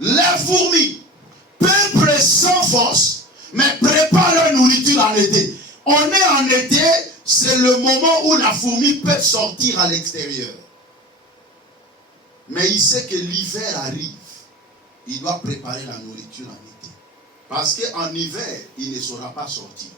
Les fourmis peuplent sans force, mais préparent leur nourriture en été. On est en été, c'est le moment où la fourmi peut sortir à l'extérieur. Mais il sait que l'hiver arrive. Il doit préparer la nourriture en été. Parce qu'en hiver, il ne saura pas sortir.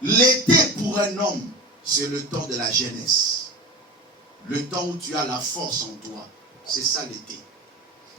L'été pour un homme, c'est le temps de la jeunesse. Le temps où tu as la force en toi. C'est ça l'été.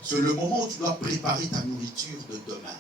C'est le moment où tu dois préparer ta nourriture de demain.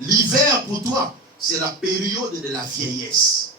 L'hiver pour toi, c'est la période de la vieillesse.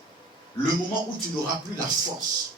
Le moment où tu n'auras plus la force.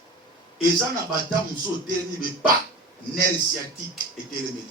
Et ça n'a pas tant mais pas nerf sciatique et télémélie.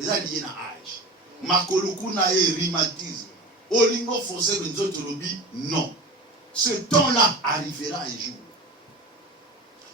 Et ça lié à l'âge. Makoloku na rhumatisme. Olingo fossé benzotolobi, non. Ce temps-là arrivera un jour.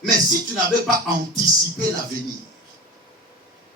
Mais si tu n'avais pas anticipé l'avenir,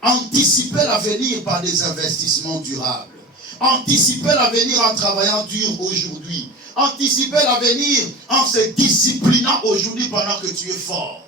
anticiper l'avenir par des investissements durables, anticiper l'avenir en travaillant dur aujourd'hui, anticiper l'avenir en se disciplinant aujourd'hui pendant que tu es fort.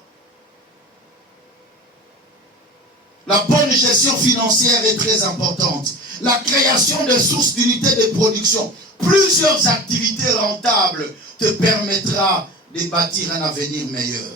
La bonne gestion financière est très importante. La création de sources d'unités de production, plusieurs activités rentables te permettra de bâtir un avenir meilleur.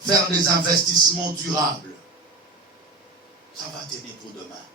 Faire des investissements durables, ça va t'aider pour demain.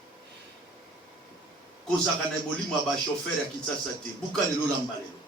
Kozakane boli mwa ba chauffeur ya Kinshasa te, buka lelo lambalelo.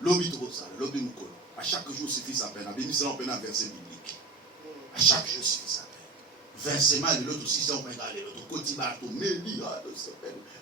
Lobi trop ça, lobi mukolo. À chaque jour suffit sa peine. Abimi c'est un verset biblique. À chaque jour suffit sa peine. Versement de l'autre aussi, c'est un peu de l'autre côté,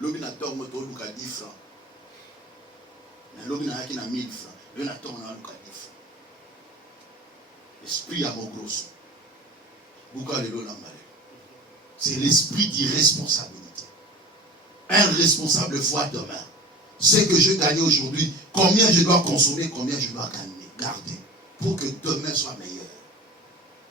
l'homme n'a pas de 10 francs. L'homme n'a pas de 1000 francs. L'homme n'a pas de 10 francs. L'esprit à mon gros son. C'est l'esprit d'irresponsabilité. Un responsable voit demain. Ce que je gagne aujourd'hui, combien je dois consommer, combien je dois garder pour que demain soit meilleur.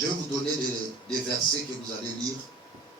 Je vais vous donner des versets que vous allez lire.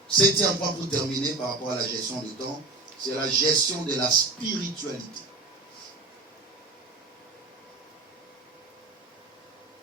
Septième point pour terminer par rapport à la gestion du temps, c'est la gestion de la spiritualité.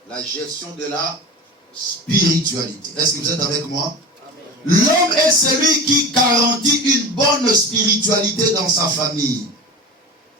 La gestion de la spiritualité. Est-ce que vous êtes avec moi? L'homme est celui qui garantit une bonne spiritualité dans sa famille.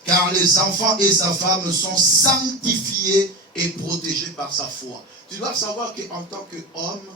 Car les enfants et sa femme sont sanctifiés et protégés par sa foi. Tu dois savoir qu'en tant qu'homme,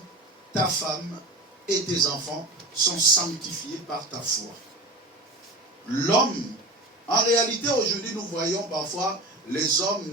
ta femme et tes enfants sont sanctifiés par ta foi. L'homme, en réalité aujourd'hui nous voyons parfois les hommes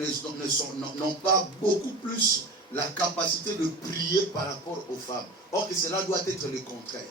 n'ont pas beaucoup plus la capacité de prier par rapport aux femmes. Or que cela doit être le contraire.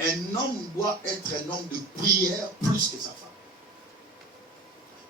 Un homme doit être un homme de prière plus que sa femme.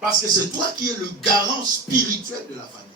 Parce que c'est toi qui es le garant spirituel de la famille.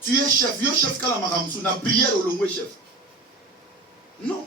Tu es chef. Yo chef kalamaramsu na prière au long chef. Non.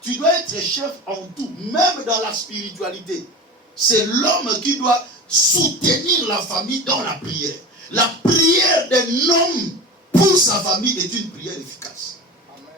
Tu dois être chef en tout, même dans la spiritualité. C'est l'homme qui doit soutenir la famille dans la prière. La prière d'un homme pour sa famille est une prière efficace. Amen.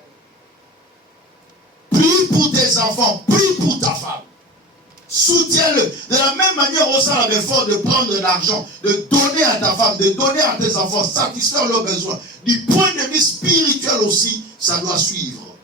Prie pour tes enfants, prie pour ta femme. Soutiens-le. De la même manière, on a l'effort de prendre de l'argent, de donner à ta femme, de donner à tes enfants, satisfaire leurs besoins. Du point de vue spirituel aussi, ça doit suivre.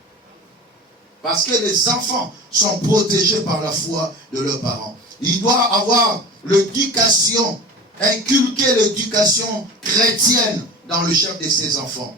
Parce que les enfants sont protégés par la foi de leurs parents. Il doit avoir l'éducation, inculquer l'éducation chrétienne dans le chef de ses enfants.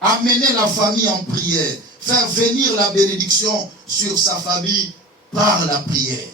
Amener la famille en prière. Faire venir la bénédiction sur sa famille par la prière.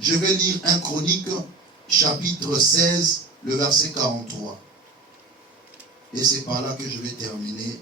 Je vais lire 1 Chronique, chapitre 16, le verset 43. Et c'est par là que je vais terminer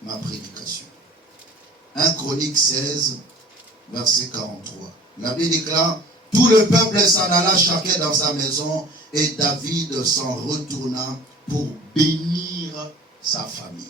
ma prédication. 1 Chronique 16, verset 43. La Bible déclare, tout le peuple s'en alla chacun dans sa maison, et David s'en retourna pour bénir sa famille.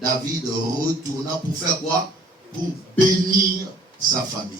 David retourna pour faire quoi? Pour bénir sa famille.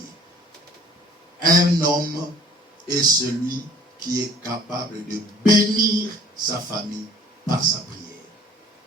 Un homme est celui qui est capable de bénir sa famille par sa prière.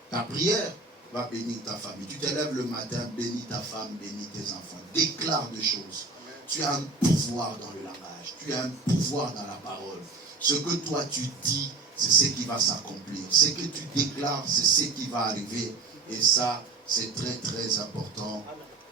Ta prière va bénir ta famille. Tu te lèves le matin, bénis ta femme, bénis tes enfants. Déclare des choses. Tu as un pouvoir dans le langage. Tu as un pouvoir dans la parole. Ce que toi tu dis, c'est ce qui va s'accomplir. Ce que tu déclares, c'est ce qui va arriver. Et ça, c'est très très important.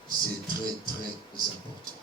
C'est très très important.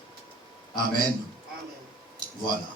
Amen. Voilà.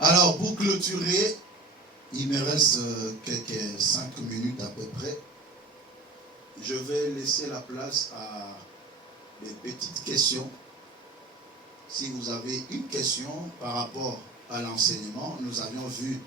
Alors, pour clôturer, il me reste quelques 5 minutes à peu près. Je vais laisser la place à des petites questions. Si vous avez une question par rapport à l'enseignement, nous avions vu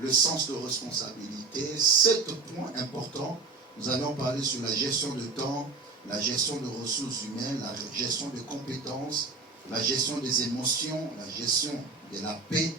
le sens de responsabilité, 7 points importants. Nous avions parlé sur la gestion de temps, la gestion de ressources humaines, la gestion de compétences, la gestion des émotions, la gestion de la paix,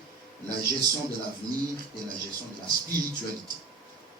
la gestion de l'avenir et la gestion de la spiritualité.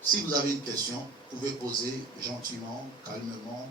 Si vous avez une question, vous pouvez poser gentiment, calmement,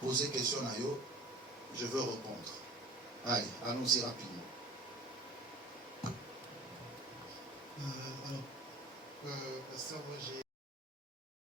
poser question à eux, je veux répondre. Allez, allons-y rapidement. Pasteur, moi j'ai